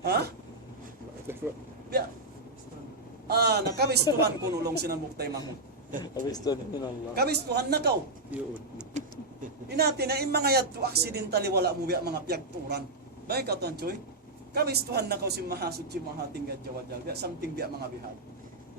Ha? Biya. Nakabistuhan ko nulong sinamuktay mahon. Kabistuhan din Allah. Kabistuhan na kaw. Yun. Inati na mga yad to accidentally wala mo biya mga piyagturan. Bahay ka to, Choy? Kabistuhan na kaw si mahasud si mga tingad jawadjal. Biya something biya mga bihad.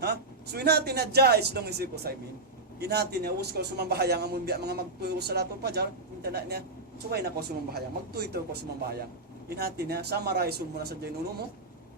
Ha? So inati na jais long isi ko sa imin. Inati na us ko sumambahayang amon biya mga magtuyo sa Salatul Fajr. Hinta na niya. Subay na ko sumambahayang. Magtuyo ko sumambahayang. Inati na summarize mo na sa dinuno mo.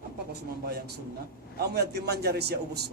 Ang pa ko sumambahayang sunnah. Amo yan timanjari siya ubos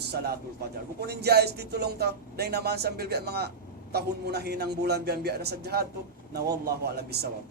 Salatul Fajr. Kukunin jais dito lang ta, dahil naman sa bilbiya mga tahon mo na hinang bulan biya na sa jihad to, na wallahu alam bisawab.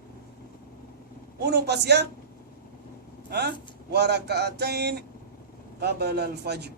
Uno pa siya, warakaatain qabla al-fajr.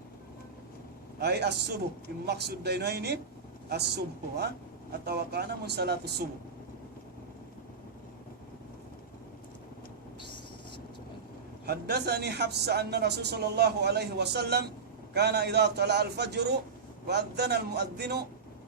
Ay as-subuh. Yung maksud dahil na ini, as-subuh. At tawakana mo salatul subuh. حدثني حفص أن رسول صلى الله عليه وسلم كان إذا طلع الفجر وأذن المؤذن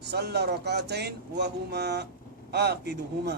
صلى ركعتين وهما آقدهما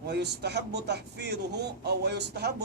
ويستحب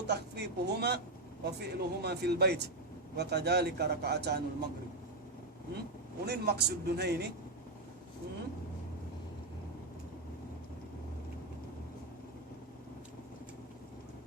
تخفيفهما وفعلهما في البيت وكذلك ركعتان المغرب. Unin maksud dun ini.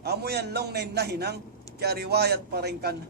Amo yan long na nahinang kaya riwayat pa rin kan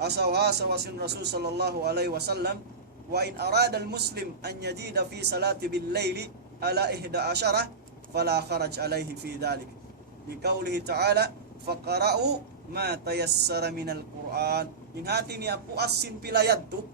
asawa sin Rasul sallallahu alaihi wasallam wa in arada al-muslim an yajida fi salati bil-layli ala 11 fala kharaj alaihi fi dhalik bi qawlihi ta'ala faqra'u ma tayassara min al-Qur'an. Inhati niya po asin pilayad to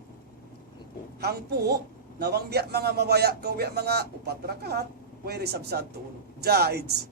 hangpo nawang biya mga mabaya kaw biya mga 4 rakaat pwede sabsad to jaiz.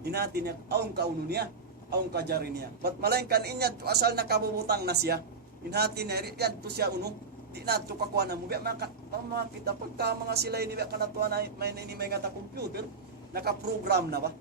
Inati niya, aong kauno niya, aong kajari niya. Ba't malayin kan inyad, asal nakabubutang na siya. Inhati niya, yan to siya uno, di na to kakuha na mo. Biya makita, pagka mga sila inibiya ka na to na may nga ta computer, nakaprogram na ba?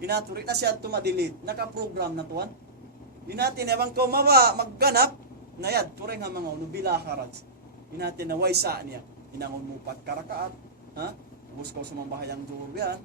Inaturi na siya to madelete, nakaprogram na to. Inati niya, bang kumawa, magganap, na yan, turay nga mga uno, bilaharad. Inati na, waysa niya, inangon mo pat karakaat, ha? Ubus ko sumambahayang duhur yan.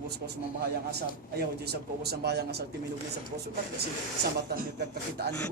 Ubus ko sumambahayang asar. Ayaw, di sab ko ubus ang bahayang asar. Timilog ni sa prosukat. Kasi sambatan ni kakitaan ni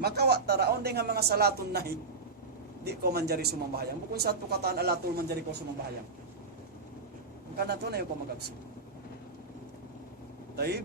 makawa taraon din nga mga salaton nahi. Di ko man jari sumambahayang. Bukun sa tukataan alatol man jari ko sumambahayang. Ang kanato na yung pamagabsi. Taib.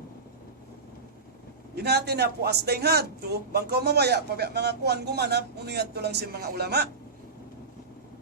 Inati na po asday nga to, bangko mamaya, mga kuwan gumanap, uniyat to lang si mga ulama.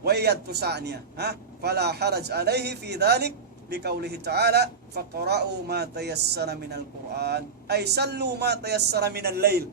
Wayad to saan niya. Ha? Fala haraj alayhi fi dhalik, bikaulihi ta'ala, faqra'u ma tayassara minal Qur'an. Ay sallu ma tayassara minal layl.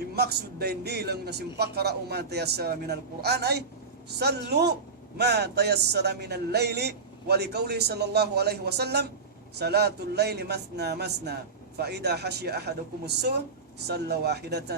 Yung maksud na hindi lang na simpaqra'u ma tayassara minal Qur'an ay sallu ma tayassara minal layli. Walikaulihi sallallahu alaihi wasallam, salatul layli masna masna. فإذا حشي أحدكم السوء صلى واحدة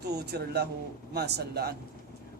توتر له ما صلى عنه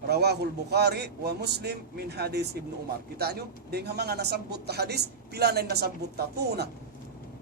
رواه البخاري ومسلم من حديث ابن عمر. Kita nyo, dengan mga nasabot ta hadis, pila na nasabot ta tuna.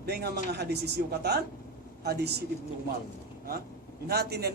Dengan mga hadis isiyo katan, hadis ibn Umar. Ha? Inhati na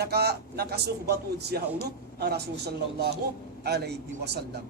nakasuhbatud siya uno, ang Rasul sallallahu alaihi wasallam.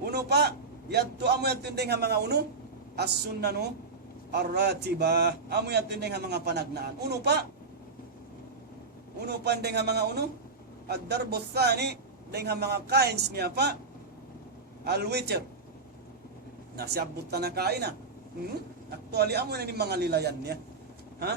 Uno pa, yadto amo yadto dengan mga uno, as-sunnanu ar-ratiba, amo yatin nga mga panagnaan. Uno pa din nga mga uno, ad-darbu thani, din nga mga kains niya pa, al-witr. Nasyabot na kain na. Actually, amo na ni mga lilayan niya. Ha?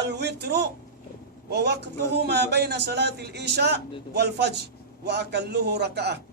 Al-witru, wa waqtuhu ma bayna salatil isya wal fajr, wa akalluhu raka'ah,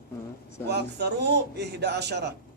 wa aktharuhu 11.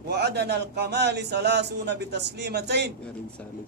وأدنى القمال 30 بتسليمتين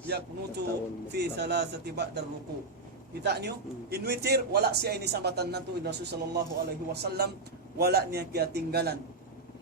يقنط في 3 بعد الركوع. Kita nyo, in witir, wala siya inisambatan na to, Rasul sallallahu alaihi wasallam, wala niya kaya tinggalan.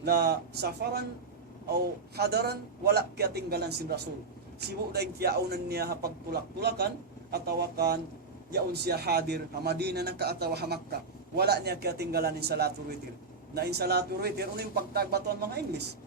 Na safaran o hadaran, wala kaya tinggalan si Rasul. Sibu dahil kiyaunan niya pagtulak-tulakan, atawakan, yaon siya hadir, hamadina na ka atawa hamakka. Wala niya kaya tinggalan in salatul witir. Na in salatul witir, ano yung pagtagbatuan mga English?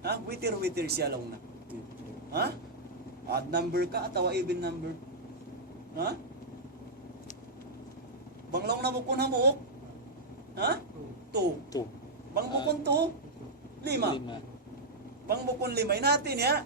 Ha? Witir siya lang na. Ha? Odd number ka atawa even number. Ha? Banglong na bukon hamuk. Ha? 2. Bang bukon 2. 5. Bang bukon 5 natin ya.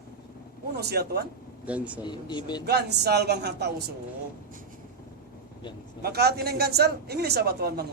Uno siya tuan. Gansal bang hatauso. Makati ng gansal, English ba tuan bang?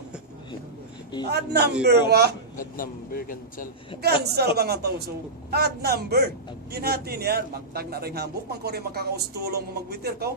Odd number wa. Odd number, gansal. Gansal mga tauso. Odd number. Ginati niya, magtag na ring hambuk, mangkori makakaustulong mo magwitir ka.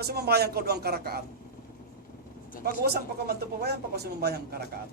Nasumambayang ka doang karakaat. Pag-uwasang pagkamanto pa bayan, papasumambayang karakaat.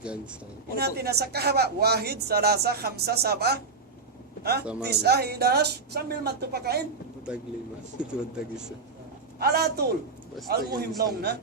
Gansal. Ginati na sa kahaba, wahid, salasa, khamsa, saba. Ha? Tis'ah, idash, sambil matupakain. Tag 5. Tag 1. Alatul. Al-muhim long na.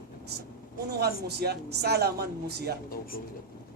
Unuhan mo siya, salaman mo siya.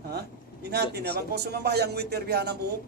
Ha? Inati na, kung sumambahayang witir biya ng buhok,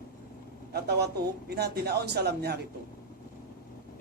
atawa to, inati na, on salam niya rito.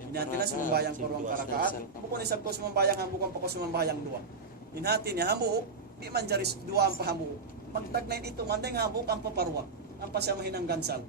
Inati na, sumambayang korong karakaat. Bukon isab ko sumambayang hambukan pa ko sumambayang dua. Inati niya, hambuok, di man jaris dua ang pahambuok. Magtagnayin ito, mandeng hambuk ang paparwa, ang pasamahin ng gansal.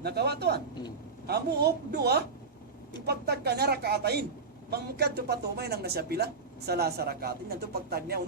Nakawatuan. Hambuok, dua, ipagtag ka niya rakaatain. Pangmukad to patumay nang nasya pila, salasa rakatin, nanto pagtag niya,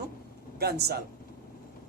gansal.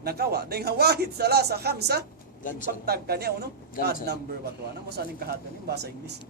Nakawa, dahil hawahid salasa, khamsa, pagtag ka niya, odd number ba to? Ano mo saning kahatan yung basa English?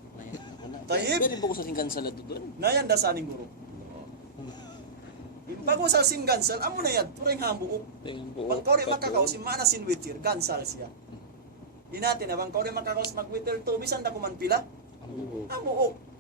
Tahib. Pwede ba ko sa singgansal na doon? Nayan da saning guru. Bago sa sing gansal, amo na yan, turing hambuok. Pangkori makakaw, si mana sin witir, gansal siya. Inati na, pangkori makakaw, mag-witir to, bisan da kuman pila? Hambuok.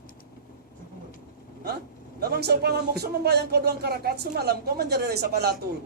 Ha? Labang sa pamamuk, sumambayang ko doang karakat, sumalam ko, manjari sa palatul.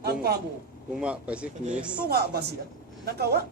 Ang pamo. Kuma pa si Fnes. Tunga ba siya? Nakawa?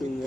Tunga.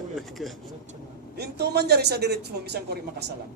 Into manjari sa diretso, misang kori makasalam.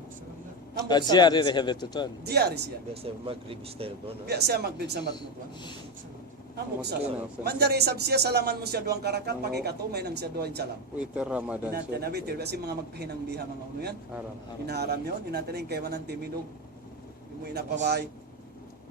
Diari rehevet tuan. Diari siya. Biasa maghrib style doon. Biasa maghrib sa matnutuan. Ambok salam. Manjari sab siya, salaman mo siya doang karakat, pagikatumay nang siya doang salam. Witer Ramadan. Natin na bitir, kasi mga magpahinang biha mga uno yan. Inaharam yun, natin yung kayman ng timidog. Yung mo inapabay.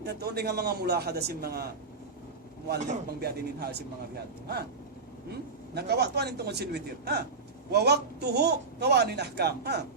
Natin nga mga mulahad asin mga mualik pang biya din inhasin mga biya. Ha? Nakawa, tuwan yung tungod sinwitir. Ha? Wawaktuhu, kawanin ahkam. Ha?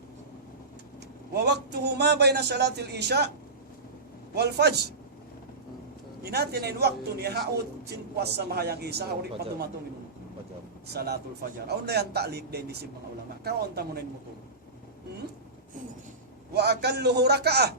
Wawaktuhu ma bayna salatil isya wal fajr. Inatin ay waktu niya haud sinpuas sa mahayang isa, hawri pa tumatong minuto. salatul fajar. Aun na yan ta'liq din si mga ulama. Kaunta mo na mo to. Wa akalluhu raka'ah.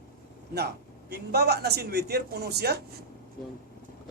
Na, pinbawa na sin witir puno siya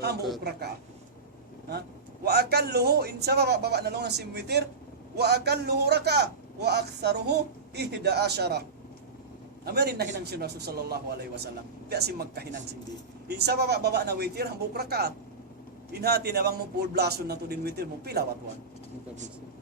hamuk raka'ah. Ha? Wa akalluhu insa baba na lang na sin witir wa akalluhu raka'ah wa aktsaruhu 11. Amerin na hinang si Rasul sallallahu alaihi wasallam. Di si magkahinang sindi. Insa baba na witir hamuk raka'ah. Inhati na bang mo full blason na to din witir mo pila watuan.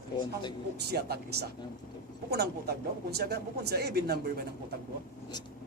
Ang siya tag isa. Bukun ang putag do, bukun siya even number ba ng putag do.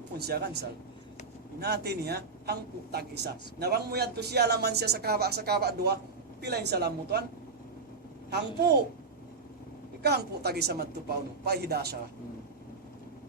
Bukun siya cancel. Inhati niya ang putag isa. Nawang mo yadto siya laman siya sa kaba dua. Pila yung salam mo tuan? Hangpo. Ika hangpo tag isa madtupaw no. Pahida siya.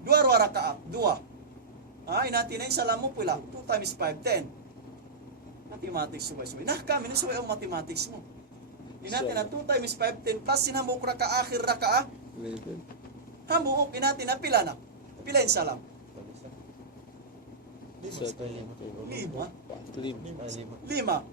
Dua rakaat, dua. Inhati na yung salam mo pila. 2 times 5, 10. Mathematics suway-suway. Kami na suway ang mathematics mo. Inati na 2 times 5, 10 plus sinamuk raka akhir raka. Hambuok inati na pila na. Pila yung salam? 5.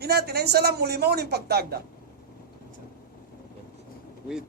Inati na yung salam mo 5 uning pagtagda. Wait.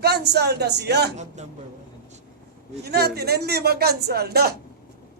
Gansalda siya. Inati na yung 5 gansalda.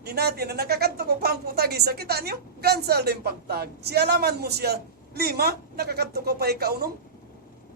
Inati na nakakanto ko pang putagi sa kita niyo. Gansalda yung pagtag. Siya laman mo siya 5, nakakanto ko pa ikaunom.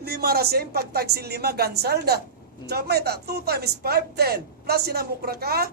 5 ra siya yung pagtag si 5 gansalda. So may ta 2 times 5, 10 plus sinamukra ka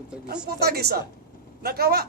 ang putag isa. Nakawa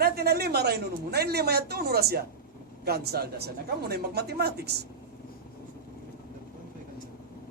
natin na 5 ra inuno mo. 9 5 yato uno ra siya. Gansalda siya. Nakamunay mag-mathematics.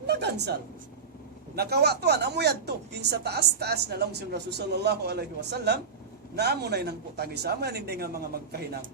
Nagansal. Nakawa tuan amo yadto kinsa taas na lang si Rasul sallallahu alaihi wasallam na amo nay nang putag isa amo hindi nga mga magkahinang.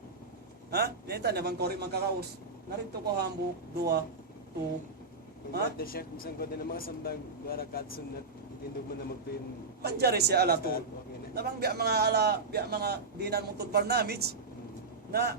Ha? Neta na bang kori magkakaos. Narito ko hambo 2 2. Ha? Ada siya kung saan ko din ang mga sambag barakat sunat tindog mo na magtuin. Panjari siya ala to. Nabang biya mga binan mo tod barnamits na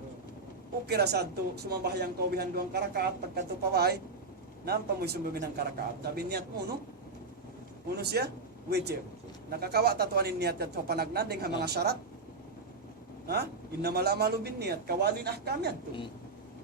ukira sadto sumambahayang kaubihan duang karakaat pagkadto paway na pamoy sumugin ng karakaat. Sabi niya no? Uno siya, witcher. Nakakawa tatuanin niyat at panagnan ding mga syarat. Ha? Innamalamalu bin niyat, kawalin ahkam yan.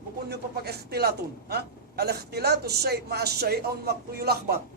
Bukun niyo pa pag-ikhtilatun. Ha? Al-ikhtilatu syai' ma'as syai' aw waqtu yulahbat.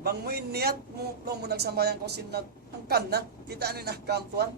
Bang mo niyat mo mo nagsambayang ko sinat ang kanna, kita anin ahkam tuan.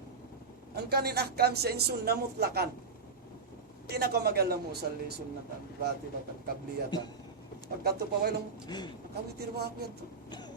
Ang kanin ahkam siya in sunnah mutlakan. Di na ka magalang mo sa sunnatan, batibatan, kabliyatan. Pagkato pa wailong, kawitir mo ako yan to.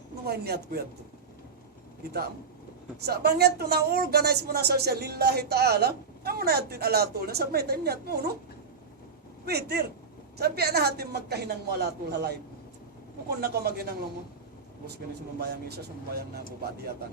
Numain niyat ko yan to. Kita mo. Sa bangyan to na-organize mo na sa siya, lillahi ta'ala, amo na yatin alatol na sa may time niyat mo, no? Witir. Sabi na hatin magkahinang mo alatol halay. Bukun na ka maghinang mo. Bus ka na sumambayang isa, sumambayang na ako, batiyatan,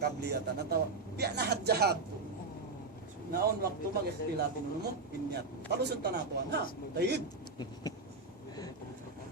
kabliyatan, natawa. Biya na hadjahat to. Naon waktu mag-ikhtilatong mo, inyat. Palusot ta natuan, ha? Tayid.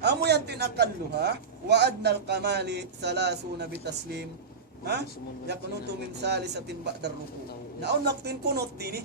Amo yan tinakalluha, wa adnal kamali salasuna bitaslim, ha? Yakunutu min salisatin ba'dar ruku. Naon waktin kunot dini.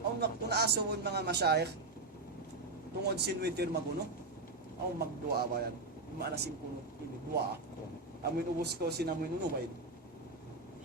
Naon waktu na asawon mga masyayikh. Tungod sinwitir maguno. Aw magdua ba yan? Maanasin kunot ini dua. Amin ubos ko sinamoy nunumay.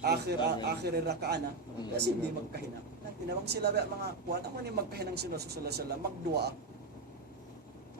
Akhir rakaana kasi hindi magkahina. Tinawag sila mga kuwan mo ni magkahinang sila sallallahu alaihi wasallam magdua.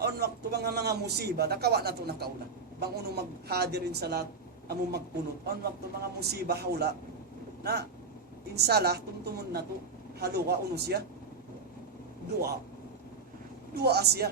On waktu mga musiba nakawa na to nakauna. Bang uno maghadirin salat amo magpunot. On waktu mga musiba hawla na insalah tumtumon na to haluwa uno siya. Dua siya.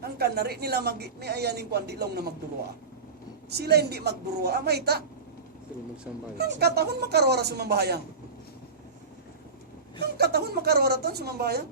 Ang kanari nila ni ayaning kuan di lang na magdua. Sila hindi magdua may ta. Ang katahon makarora sumambahayang. Ang katahon makarora ton sumambahayang.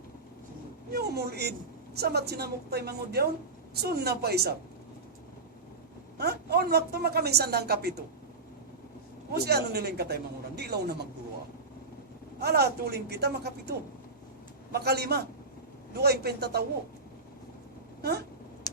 Yumul id samat sinamuktay mangudyaw sunna pa isap. Ha? On waktu makaminsan dang kapito. O si ano nilang katay manguran, di law na magdua. Ala tuling kita makapito. Makalima. Duay pentatawo. Ha?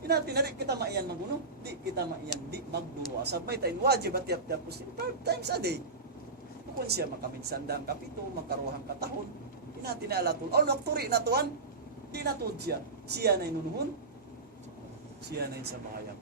Tinari kita maiyan maguno, di kita maiyan di magdua. Sabay tayo wajib at tiap-tiap po 5 times a day. Kung siya makaminsan dang kapito, makaruhang katahon, tinatinaalatul. O nakturi na tuwan, di natud siya. Siya na inunuhon, siya na sa bahayang.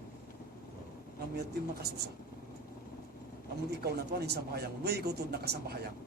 Namuyat din makasusa. Amun ikaw na tuwan sa bahayang, may ikaw tun nakasamahayang.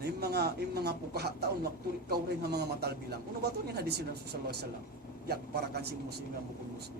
Na yung mga pukaha taon, nakturi ikaw rin ang mga matalbilang. Ano ba ito ni hadis ng sallallahu alaihi wasallam? Yak para kansing muslim ang bukod muslim.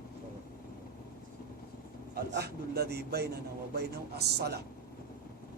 al-ahdu alladhi bainana wa bainahu as-salah.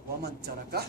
Wa man tarakah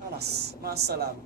khalas, ma'assalam.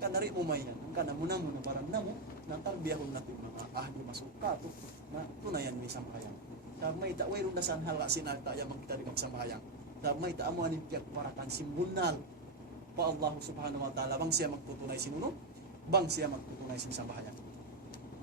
Kanari mo mayan, kana muna parang namo na tarbiyahon natin mga ahdi masuk kato na tunayan may sambayang. Sa may ta wayron dasan hala sinagta ya magkita di magsambayang. Sa may ta amo anin tiyak para kan simbunal pa Allah subhanahu wa ta'ala bang siya magtutunay sinuno, bang siya magtutunay sin sambayang.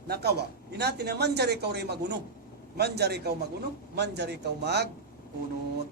Nakawa, inati na manjari kaw rin maguno. Manjari kaw maguno, manjari kaw magunot.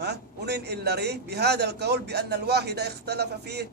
Ha? Unin illari, bihadal kaul bi anna al-wahida ikhtalafa fi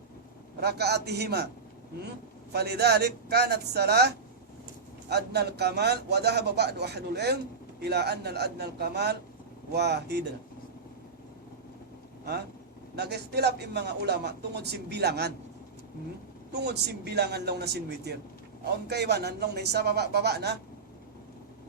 raka'atihima. Falidhalik, kanat salah adna al-kamal, wa dhahaba ba'du ahadul ilm, ila anna al-adna al-kamal wahida. Ha? Nag-ikhtilaf yung mga ulama tungod simbilangan. Tungod simbilangan lang na sinwitir. Aon kaibanan lang na isa baba na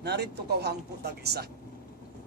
narito kaw hangpo tag isa.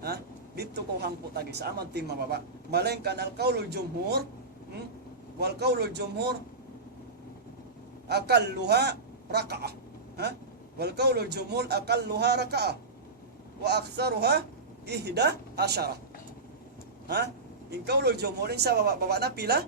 Ha? Dito kaw hangpo tag isa amang ting mababa. Malain kan al qaulul jumhur, wal qaulul jumhur aqalluha raka'ah. Ha? Wal qaulul jumhur aqalluha raka'ah wa aktsaruha 11. Ha? In qaulul jumhur sa baba na pila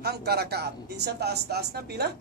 ang karakaat. Insa taas-taas na pila?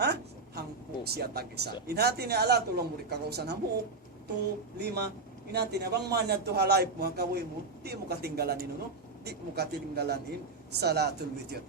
Ha? Hangpo siya tag-isa. Inhati ni ala tulong mo rin kakausan hamuk, 2, 5. Inhati na bang manad to halay mo, kawoy mo, di mo katinggalan in, no? Di mo katinggalan in salatul witir.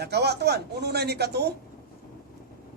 Nakawatuan, uno na ni kato,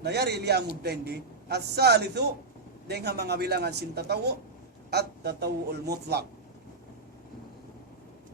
nayari liyamud tendi, at salithu, deng ha mga bilangan sin tatawo, at tatawul mutlak.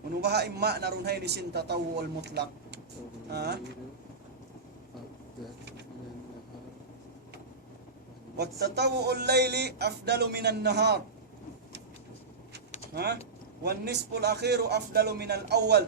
Uno baha imma narunhay ni sin tatawul mutlak. Ha? وَالتَّطَوُّعُ اللَّيْلِ أَفْضَلُ مِنَ النَّهَارِ وَالنِّصْفُ الْأَخِيرُ أَفْضَلُ مِنَ الْأَوَّلِ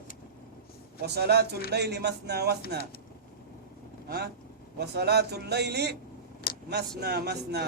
وَصَلَاةُ اللَّيْلِ مَثْنَى مَثْنَى وَصَلَاةُ اللَّيْلِ مَثْنَى مَثْنَى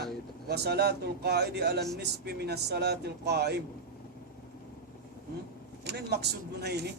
وَصَلَاةُ الْقَائِدِ عَلَى النِّصْفِ مِنَ الصَّلَاةِ الْقَائِمِ. Unin maksud mo na ini.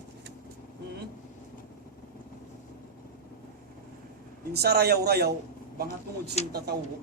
Insa rayaw-rayaw banga tungod sin tatawo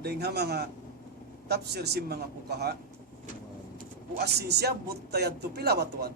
deng ha mga tafsir sim mga pukaha buas sin siya but tayad to pila batuan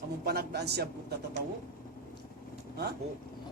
among panagdaan siya but tatawo ha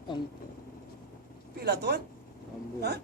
Ang pila tuan ha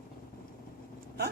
ha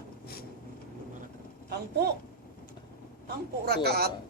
hangpo rakaat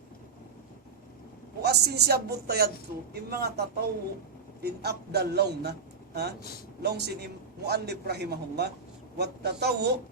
buas sin siya but tayad to in mga tatawo in afdal long na ha long sinim muallif rahimahullah wat tatawu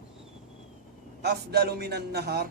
afdalu minan nahar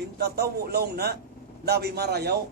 in tatawu long na labi marayaw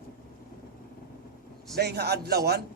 dahil ha adlawan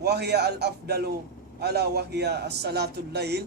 wahya al afdalu ala wahya as salatul layl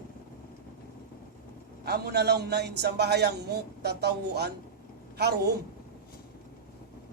amo na lang na insambahayang mo tatawuan harum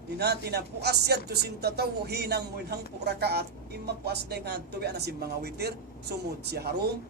dinati na puas yad to sin tatawu hinang mo hang rakaat imma puas day nga tubi na sim mga witir sumud si harum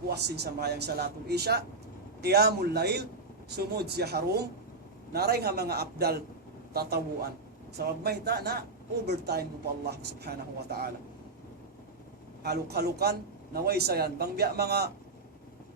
puas sin sambayang salatul isya qiyamul lail sumud si harum naray nga mga abdal tatawuan sa magmayta na overtime mo pa Allah subhanahu wa ta'ala haluk-halukan naway sayan bangbiya mga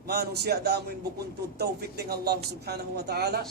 manusia damoin bukuntod tawfik ding Allah subhanahu wa ta'ala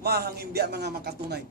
mahang imbya mga makatunay.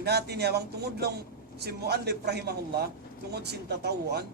Inati niya bang tungod lang si muallif rahimahullah tungod sin tatawuan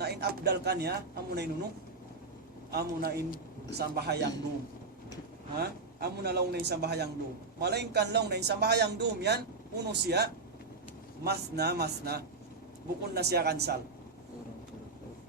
na in abdal kanya amo na inuno amo na in sambahayang dum. Ha? Amo na lang na in sambahayang dum. Malain kan lang na in sambahayang dum yan uno siya masna bukon na siya kansal.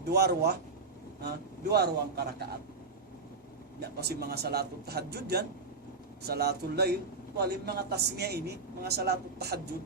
Duarwa ang karakaat. Ya kasi mga salatul tahajjud yan, salatul lail walim mga tasmiya ini, mga salatul tahajjud.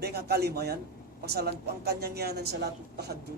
Di nga kalima yan, pasalan po ang kanyang yanan salatul tahajjud.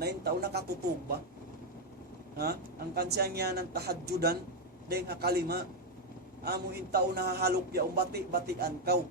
9 taon nakatutog ba? Ha? Ang kanyang yanan tahajjudan, di nga kalima, amo in taon nahahalok ya, bati-batian kaw.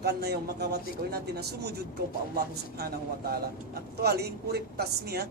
Kan na yung makawati ko, natin na sumujud ko pa Allah subhanahu wa ta'ala. Actually, yung kurik tasmiya,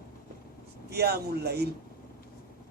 qiyamul lail.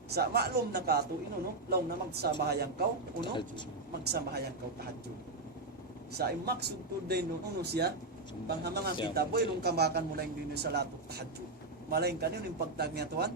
Sa ma'lum na kato, no? Law na magsamahayang kaw, magsamahayang kaw tahajjud. Sa imaksud to din no siya panghamang kita boy nung kamakan mo lang din sa lato tahajjud. Malain kanino yung pagtag niya tuwan?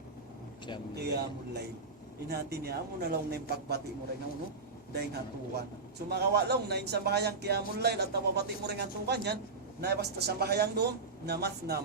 Kaya mo layl. Inhati niya mo na lang na yung pagbati mo rin ng uno. Dahil hatukan. So makawalaw na yung sa bahayang kaya mo layl at mabati mo rin hatukan yan. Na basta sa bahayang doon, namas na.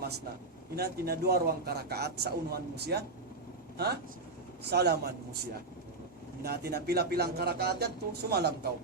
Inhati na duwarwang karakaat sa unuan mo siya. Ha? Salaman mo siya. Inhati na pila-pilang karakaat yan to, sumalam ka.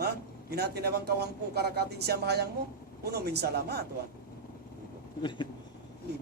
Ha? Inhati na bang kawang po karakatin siya bahayang mo? Uno min salamat. 5. 5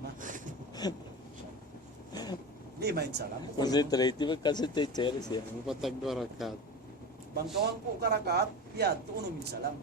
yung salam. Concentrate, di ba concentrate siya? Patag 2 rakaat. Bangkawang po karakaat, yan, uno min salam.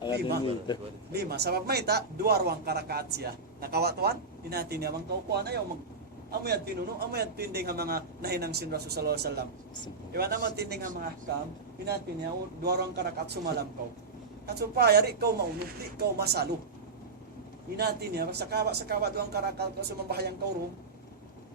5. Sabab may ta, duwarwang karakaat siya. Nakawatuan, inatin niya bang kaukuan ayaw amoy at tinuno, amoy at tinding ang mga nahinang sin Rasul sallallahu alaihi wasallam. Iwan naman tinding ang mga hakam, inatin niya, duwarwang karakaat sumalam ka. At supaya, ikaw maunod, ikaw masalo. Inatin niya, sa kawa doang karakal ka sumambahayang kaurum,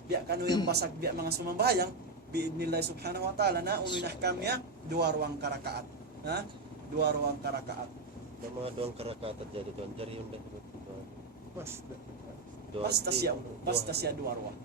biya kanu yung basag biya mga sumambahayang, biidnillah subhanahu wa ta'ala na uminahkam niya, duwarwang karakaat. Ha? Duwarwang karakaat. Na mga 2 karakaat at jadi tuan jari yung Basta siya duwarwa.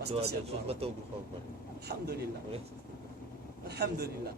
Basta siya duwarwa. Matugo pa ba? Alhamdulillah. Alhamdulillah.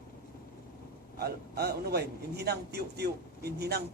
Ano ba yun? Inhinang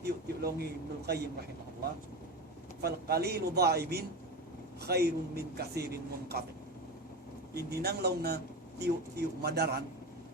tiyo-tiyo longi Ibnul Qayyim rahimahullah. Fal qalilu da'ibin khairun min kathirin munqati. Inhinang long na tiyo-tiyo madaran,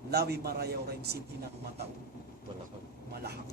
lawi marayaw rin sinhinang matao. Malahang.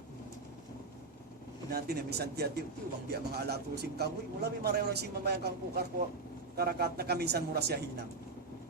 Natin na misan tiyo-tiyo, wang di mga alatusin kamoy, lawi marayaw rin sin mamayang kang pukar ko karakaat na kaminsan mura siya hinang.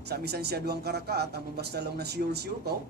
Sa misan siya 2 karakaat, ang basta lang na sure ko,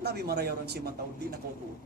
labi marayaw rin si matao, di nakutuo.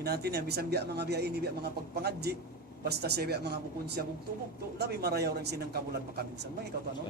Inatin na, bisan biya mga biya ini, biya mga pagpangadji, basta siya biya mga bukun siya bugto-bugto, labi marayaw rin sinang kabulan makaminsan. May ikaw to ano?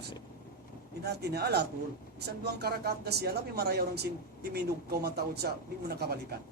Inatin na, alatul, bisan 2 karakaat na siya, labi marayaw rin sin timinog ko mataod siya, di mo nakabalikan.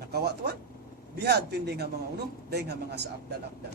Nakawa tuwan? Bihad tindi nga mga uno, dahil nga mga sa abdal-abdal.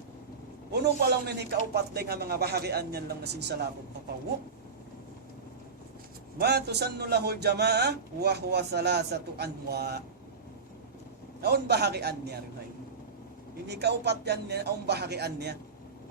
Uno pa lang min kaupat, dahil nga mga bahagian yan lang na sinsalapot papawo. Ma tusannu lahul jamaah wa huwa salasatu anwa. Aun bahagian niya rin. Ini kaupat yan niya, aun bahagian niya.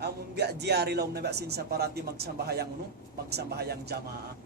Amun biya jiyari lang na biya sinsa parati magsambahayang uno, magsambahayang jamaah.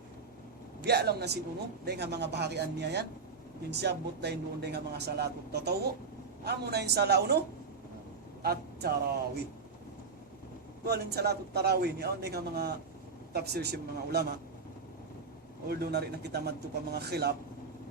Biya lang na sinuno, dahil nga mga bahagian niya yan. Insyabot dahil doon dahil nga mga salatut tatawo. Amo na yung sala uno at tarawih. Kualin salatut tarawih ni aun dahil nga mga tafsir siya mga ulama. Although na rin nakita madto pa mga khilaf,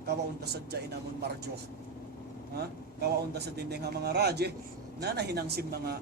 kawaunta sa dya inamon marjoh. Ha? Kawaunta sa tinding mga raje, na nahinangsim mga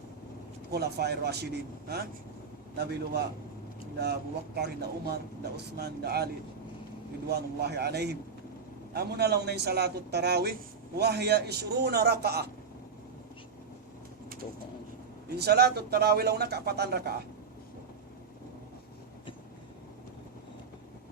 khulafa'ir rashidin. Ha? Nabiluwa, na Abu Bakar, na Umar, na Uthman, na Ali, ridwanullahi alaihim. Amo na lang na yung salatut tarawih, wahya 20 raka'ah. Yung salatut tarawih lang na 4 raka'ah.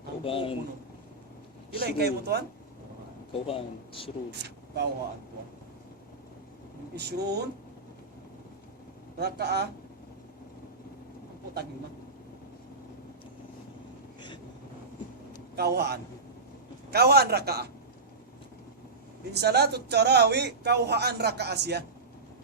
Kauhan. Ilan kayo mo tuwan? Kauhan. Suru. Kauhan tuwan. 20 raka'ah. Ang putag yun. Kauhan. Kauhan raka'ah. In salatul tarawih, kauhaan raka'ah siya.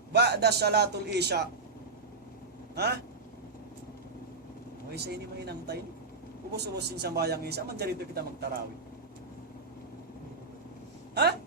Ba'da salatul isya. Ha? Okay, sa ini mahinang tayo. Ubos-ubosin sa bayang isa, man dyan kita magtarawih. Ha?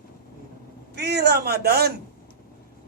Pi Ramadan,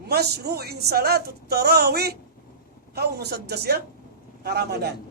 masru'in salatut tarawih, hauno sadya siya? Ramadan.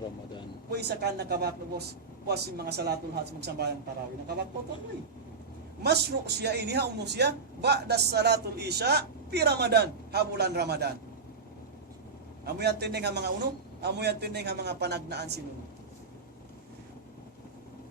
Kung isa ka nakabak na boss, yung mga salatul hats magsambayang tarawih. Nakabak po ito, masru' siya ini, hauno siya, ba'da salatul isya, pi Ramadan, habulan Ramadan. Amoy at tinding ang mga uno, amoy at tinding ang mga panagnaan sinuno.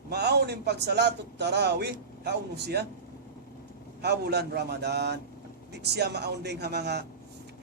Maaunin pagsalatut tarawih, hauno siya, habulan Ramadan. Di siya maaunding ha mga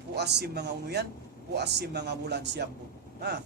puasim mga uno yan, puasim mga bulan siya po. Ha?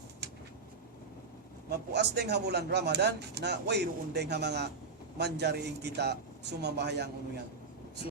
Mapuas ding ha bulan Ramadan, na wayroon ding ha mga manjariing kita sumabahayang uno yan.